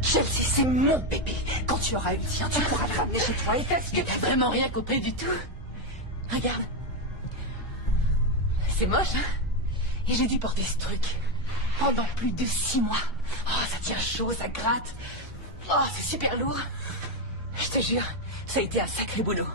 Chelsea, c'est mon bébé. Quand tu auras eu le tien, tu pourras le ramener chez toi. Et est-ce que t'as vraiment rien compris du tout? Regarde. C'est moche, hein? Et j'ai dû porter ce truc pendant plus de 6 mois. Oh, ça tient chaud, ça gratte. Oh, c'est super lourd. Je te jure, ça a été un sacré boulot.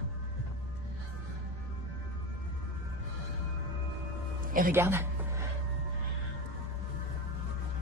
Et regarde.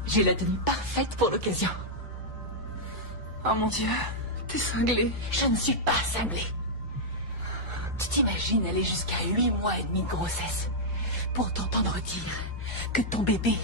J'ai la tenue parfaite pour l'occasion. Oh mon Dieu, t'es cinglée. Je ne suis pas cinglée. Tu t'imagines aller jusqu'à 8 mois et demi de grossesse pour t'entendre dire que ton bébé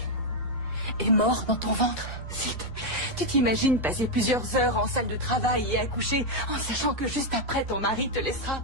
est mort dans ton ventre? S'il te plaît. Tu t'imagines passer plusieurs heures en salle de travail et accoucher en sachant que juste après ton mari te laissera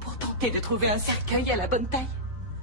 pour tenter de trouver un cercueil à la bonne taille?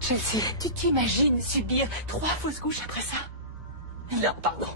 Chelsea, tu t'imagines subir 3 fausses couches après ça? Non, pardon.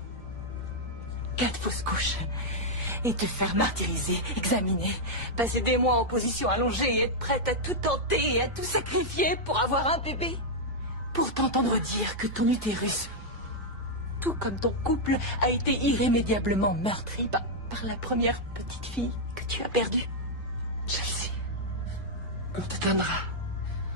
4 fausses couches. Et te faire martyriser, examiner, passer des mois en position allongée et être prête à tout tenter et à tout sacrifier pour avoir un bébé. Pour t'entendre dire que ton utérus, tout comme ton couple, a été irrémédiablement meurtri par la première petite fille que tu as perdue. Chelsea, on te donnera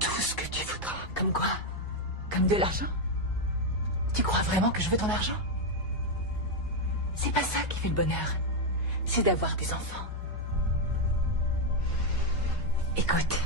tout ce que tu voudras. Comme quoi? Comme de l'argent? Tu crois vraiment que je veux ton argent? C'est pas ça qui fait le bonheur. C'est d'avoir des enfants. Écoute.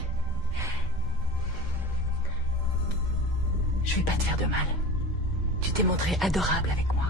Je vais pas te faire de mal. Tu t'es montré adorable avec moi.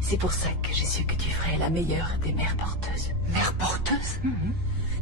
C'est pour ça que j'ai su que tu ferais la meilleure des mères porteuses. Mère porteuse?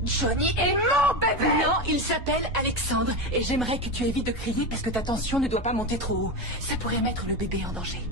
Johnny est mon bébé! Non, il s'appelle Alexandre. Et j'aimerais que tu évites de crier parce que ta tension ne doit pas monter trop haut. Ça pourrait mettre le bébé en danger.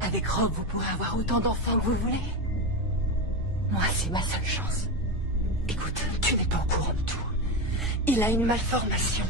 Avec Rob, vous pourrez avoir autant d'enfants que vous voulez. Moi, c'est ma seule chance. Écoute, tu n'es pas au courant de tout. Il a une malformation.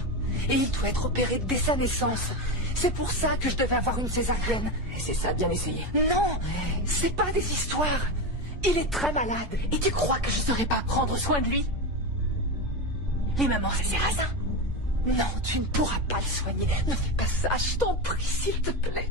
Et il doit être opéré dès sa naissance. C'est pour ça que je devais avoir une césarienne. Et c'est ça, bien essayé. Non, c'est pas des histoires. Il est très malade. Et tu crois que je saurais pas prendre soin de lui? Les mamans, c'est Sarrazin. Non, tu ne pourras pas le soigner. Ne fais pas ça, je t'en prie, s'il te plaît.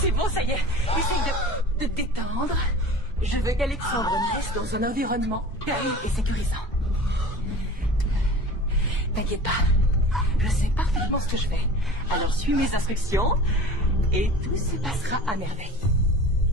C'est bon, ça y est. Essaye de te détendre. Je veux qu'Alexandre naisse dans un environnement calme et sécurisant. T'inquiète pas. Je sais parfaitement ce que je fais. Alors suis mes instructions et tout se passera à merveille.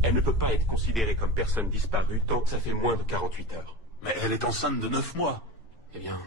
Elle ne peut pas être considérée comme personne disparue tant que ça fait moins de 48 heures. Mais elle est enceinte de 9 mois. Eh bien,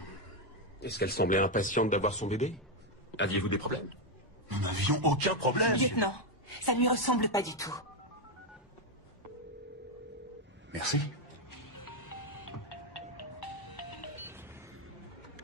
est-ce qu'elle semblait impatiente d'avoir son bébé? Aviez-vous des problèmes? Nous n'avions aucun problème. Lieutenant, ça ne lui ressemble pas du tout. Merci.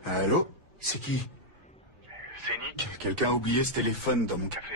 Allô? C'est qui? C'est Nick. Quelqu'un a oublié ce téléphone dans mon café.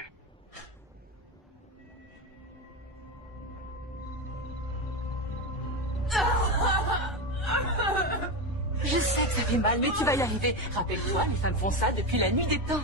Je sais que ça fait mal, mais tu vas y arriver. Rappelle-toi, les femmes font ça depuis la nuit des temps.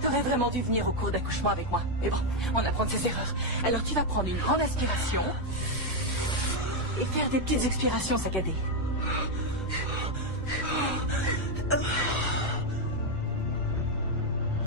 T'aurais vraiment dû venir au cours d'accouchement avec moi. Mais bon, on apprend de ses erreurs. Alors tu vas prendre une grande aspiration et faire des petites expirations saccadées.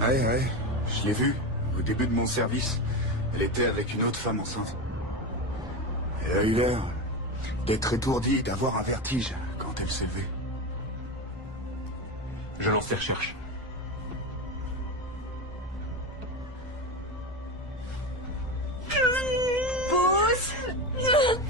Ouais, je l'ai vue. Au début de mon service, elle était avec une autre femme enceinte. Elle a eu l'air d'être étourdie, d'avoir un vertige quand elle s'est levée. Je lance les recherches. Pousse.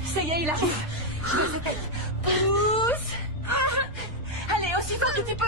Ça y est, il arrive. Je veux sa tête. Pousse. Allez, aussi fort que tu peux.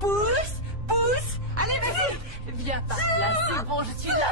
Pousse. Pousse. Allez, vas-y. Viens par là, c'est bon, je suis là.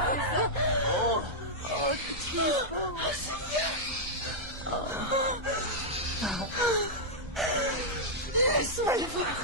Laisse-moi le voir.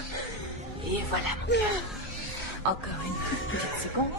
Et voilà, mon cœur. Encore une toute petite seconde.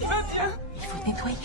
Il va bien. Il faut nettoyer.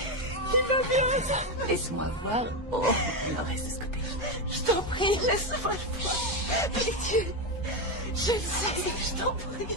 Il va bien. Laisse-moi voir. Oh, il en reste de ce côté. Je t'en prie, laisse-moi le voir. Pitié. Je le sais, je t'en prie.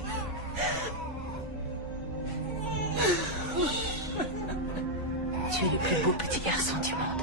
Tu es le plus beau petit garçon du monde.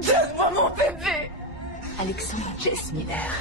Donne-moi mon bébé. Alexandre Jess Miller.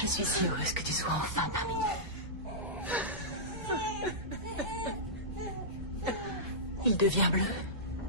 Je suis si heureuse que tu sois enfin parmi nous. Il devient bleu.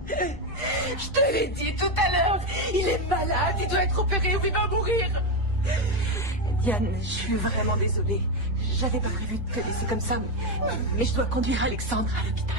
Je te l'ai dit tout à l'heure. Il est malade, il doit être opéré ou il va mourir. Diane, je suis vraiment désolée. J'avais pas prévu de te laisser comme ça, mais je dois conduire Alexandre à l'hôpital.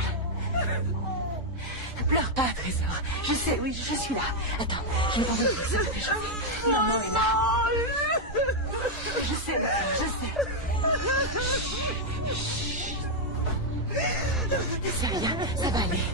Ne pleure pas, Trésor. Je sais, oui, je suis là. Attends, je vais t'envoyer ce que je fais. Maman est là. Je sais, je sais. C'est rien, ça va aller.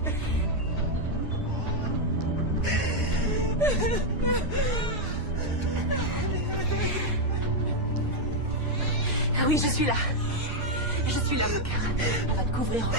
Ah oui, je suis là. Je suis là, mon cœur. On va te couvrir en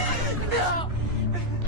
bras.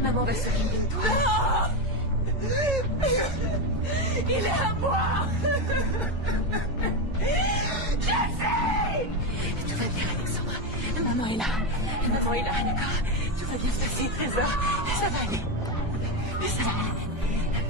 Maman va s'occuper de toi. Il est à moi. Je sais. Tout va bien, Alexandre. Maman est là. Maman est là, d'accord. Tout va bien se passer, Trésor. Ça va aller. Ça va aller.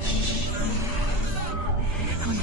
Chut. On y va.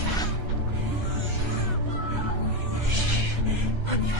On y va.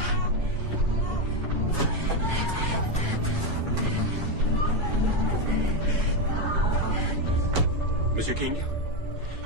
Monsieur King,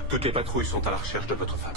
toutes les patrouilles sont à la recherche de votre femme.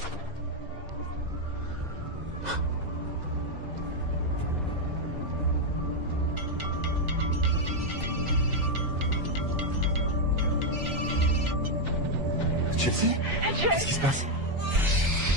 Chelsea? Qu'est-ce qui se passe?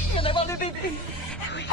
Je viens d'avoir le bébé. Oui.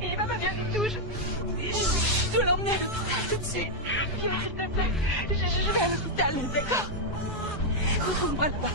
Il va pas bien du tout. Je dois l'emmener à l'hôpital tout de suite. Viens, s'il te plaît. Je vais à l'hôpital, d'accord? Retrouve-moi là-bas.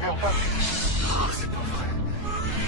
D'accord. Oh, c'est pas vrai.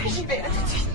J'y vais, à tout de suite.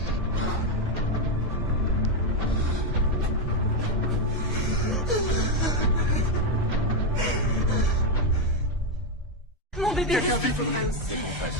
bébé. Quelqu'un vite.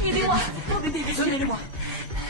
Aidez-moi. Mon bébé, donnez-le-moi.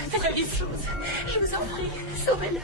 Faites la chose. Je vous en prie, sauvez-le.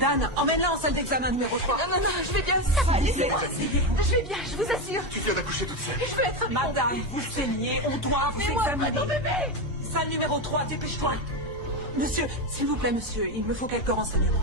Dan, emmène-la en salle d'examen numéro 3. Non, je vais bien. Ça va, laissez-moi. Je vais bien, je vous assure. Tu viens d'accoucher toute seule. Je veux être... Madame, vous saignez, on doit vous examiner. Mon bébé. Salle numéro 3, dépêche-toi. Monsieur, s'il vous plaît, monsieur, il me faut quelques renseignements.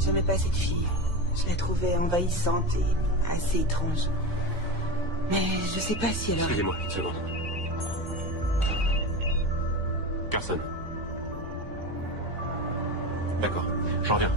J'aimais pas cette fille. Je la trouvais envahissante et assez étrange. Mais je sais pas si elle aurait... Excusez-moi, une seconde. Personne. D'accord, j'en reviens.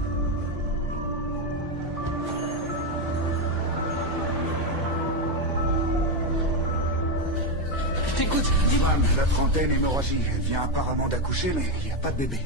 Je t'écoute, Femme, la trentaine, hémorragie. Elle vient apparemment d'accoucher, mais il n'y a pas de bébé.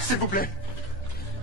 S'il vous plaît.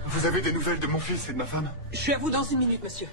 Vous avez des nouvelles de mon fils et de ma femme? Je suis à vous dans une minute, monsieur.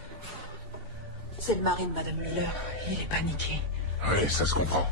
C'est le mari de Madame Miller. Il est paniqué. Oui, ça se comprend.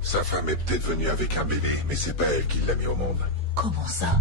Sa femme est peut-être venue avec un bébé, mais c'est pas elle qui l'a mis au monde. Comment ça?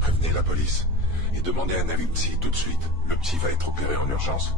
Prévenez la police et demandez un avis de psy tout de suite. Le petit va être opéré en urgence.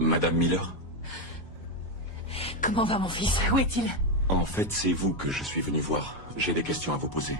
Madame Miller? Comment va mon fils? Où est-il? En fait, c'est vous que je suis venu voir. J'ai des questions à vous poser.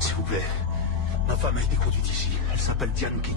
S'il vous plaît, ma femme a été conduite ici. Elle s'appelle Diane King.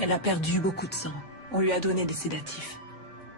Elle a perdu beaucoup de sang. On lui a donné des sédatifs.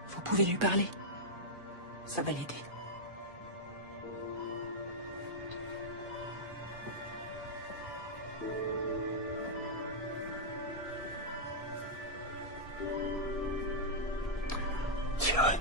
Vous pouvez lui parler. Ça va l'aider. Diane.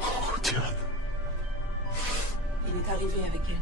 Oh, Diane. Il est arrivé avec elle.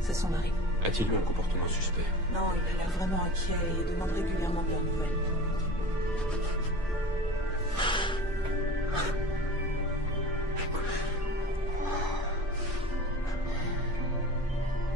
C'est son mari. A-t-il eu un comportement suspect? Non, il a l'air vraiment inquiet et demande régulièrement de leurs nouvelles.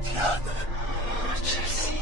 Diane. Chelsea.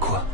Quoi?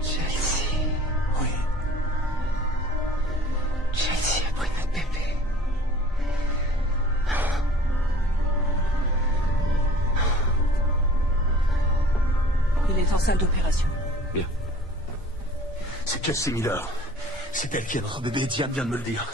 Chelsea. Oui. Chelsea a pris notre bébé. Il est en salle d'opération. Bien. C'est Chelsea Miller. C'est elle qui est notre bébé, Diane vient de me le dire.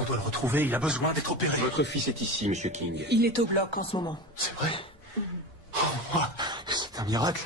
On doit le retrouver, il a besoin d'être opéré. Votre fils est ici, Monsieur King. Il est au bloc en ce moment. C'est vrai? Oh, c'est un miracle.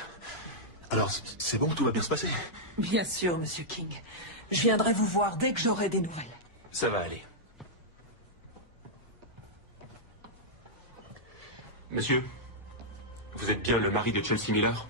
Alors, c'est bon, tout va bien se passer? Bien sûr, Monsieur King. Je viendrai vous voir dès que j'aurai des nouvelles. Ça va aller. Monsieur, vous êtes bien le mari de Chelsea Miller?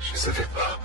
Je savais pas.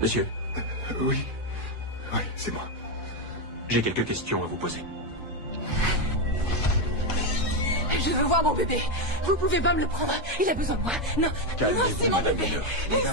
Monsieur, Oui. Oui, c'est moi. j'ai quelques questions à vous poser. Je veux voir mon bébé. Vous pouvez pas me le prendre. Il a besoin de moi. Non, non, c'est mon bébé.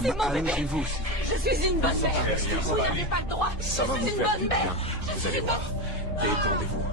C'est mon bébé. Calmez-vous aussi. Je suis une bonne mère. Vous n'avez pas le droit. Ça va Je vous suis une faire bonne du mère. bien. Vous allez voir. Détendez-vous.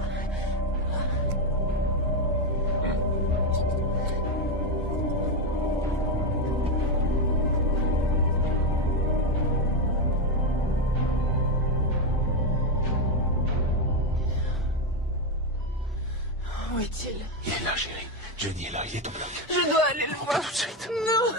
est-il? Il est là, chérie. Johnny est là, il est au bloc. Je dois aller le Pas voir. tout de suite. Non.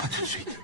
Pas tout de suite.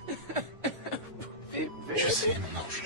Je sais, mon ange.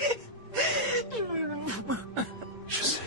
Je veux le voir. Je sais.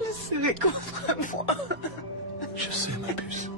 Le serrer contre moi. Je sais, ma puce.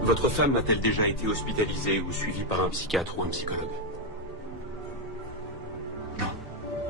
Votre femme a-t-elle déjà été hospitalisée ou suivie par un psychiatre ou un psychologue? Non.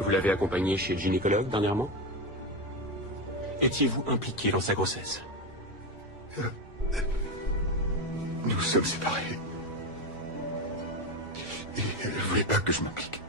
Vous l'avez accompagnée chez le gynécologue dernièrement? Étiez-vous impliqué dans sa grossesse? Nous sommes séparés. Et elle ne voulait pas que je m'implique.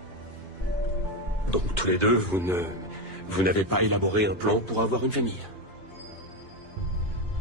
Donc tous les deux, vous n'avez pas élaboré un plan pour avoir une famille?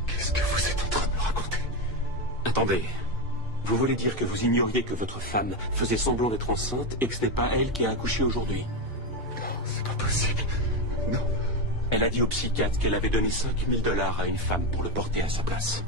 Qu'est-ce que vous êtes en train de me raconter? Attendez. Vous voulez dire que vous ignoriez que votre femme faisait semblant d'être enceinte et que ce n'est pas elle qui a accouché aujourd'hui? Non, c'est pas possible. Non. Elle a dit au psychiatre qu'elle avait donné 5 000 $ à une femme pour le porter à sa place.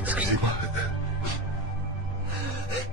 Excusez-moi.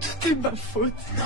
Tout est ma faute. Non.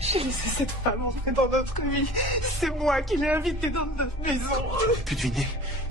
J'ai laissé cette femme entrer dans notre vie. C'est moi qui l'ai invitée dans notre maison. J'ai pu deviner.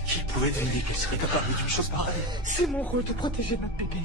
Qui pouvait deviner qu'elle serait capable d'une chose pareille? C'est mon rôle de protéger notre bébé.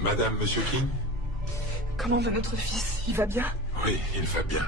Madame, Monsieur King? Comment va notre fils? Il va bien? Oui, il va bien.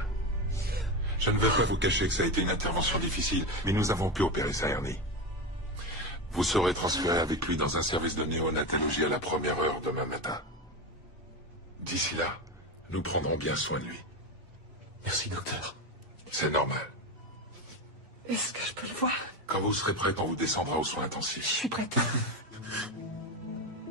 Je ne vais pas vous cacher que ça a été une intervention difficile, mais nous avons pu opérer sa hernie. Vous serez transféré avec lui dans un service de néonatologie à la première heure demain matin. D'ici là, nous prendrons bien soin de lui. Merci, docteur. C'est normal. Est-ce que je peux le voir? Quand vous serez prête, on vous descendra aux soins Je intensifs. suis prête.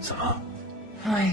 Ça va? Oui.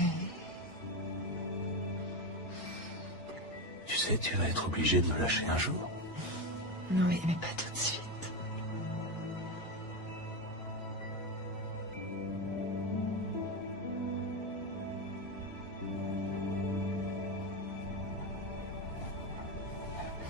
Tu sais, tu vas être obligé de me lâcher un jour. Oui, mais pas tout de suite.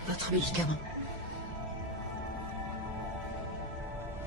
Votre médicament.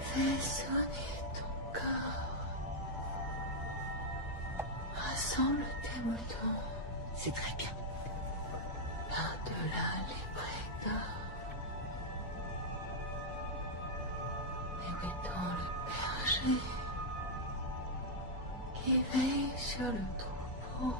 Fais sonner ton corps. Rassemble tes moutons. C'est très bien. Par-delà les prédateurs. Et où est donc le berger qui veille sur le troupeau?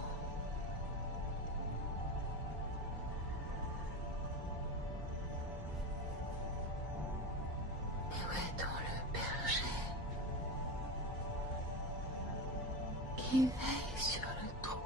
Et où est donc le berger qui veille sur le troupeau?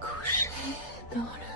Couché dans le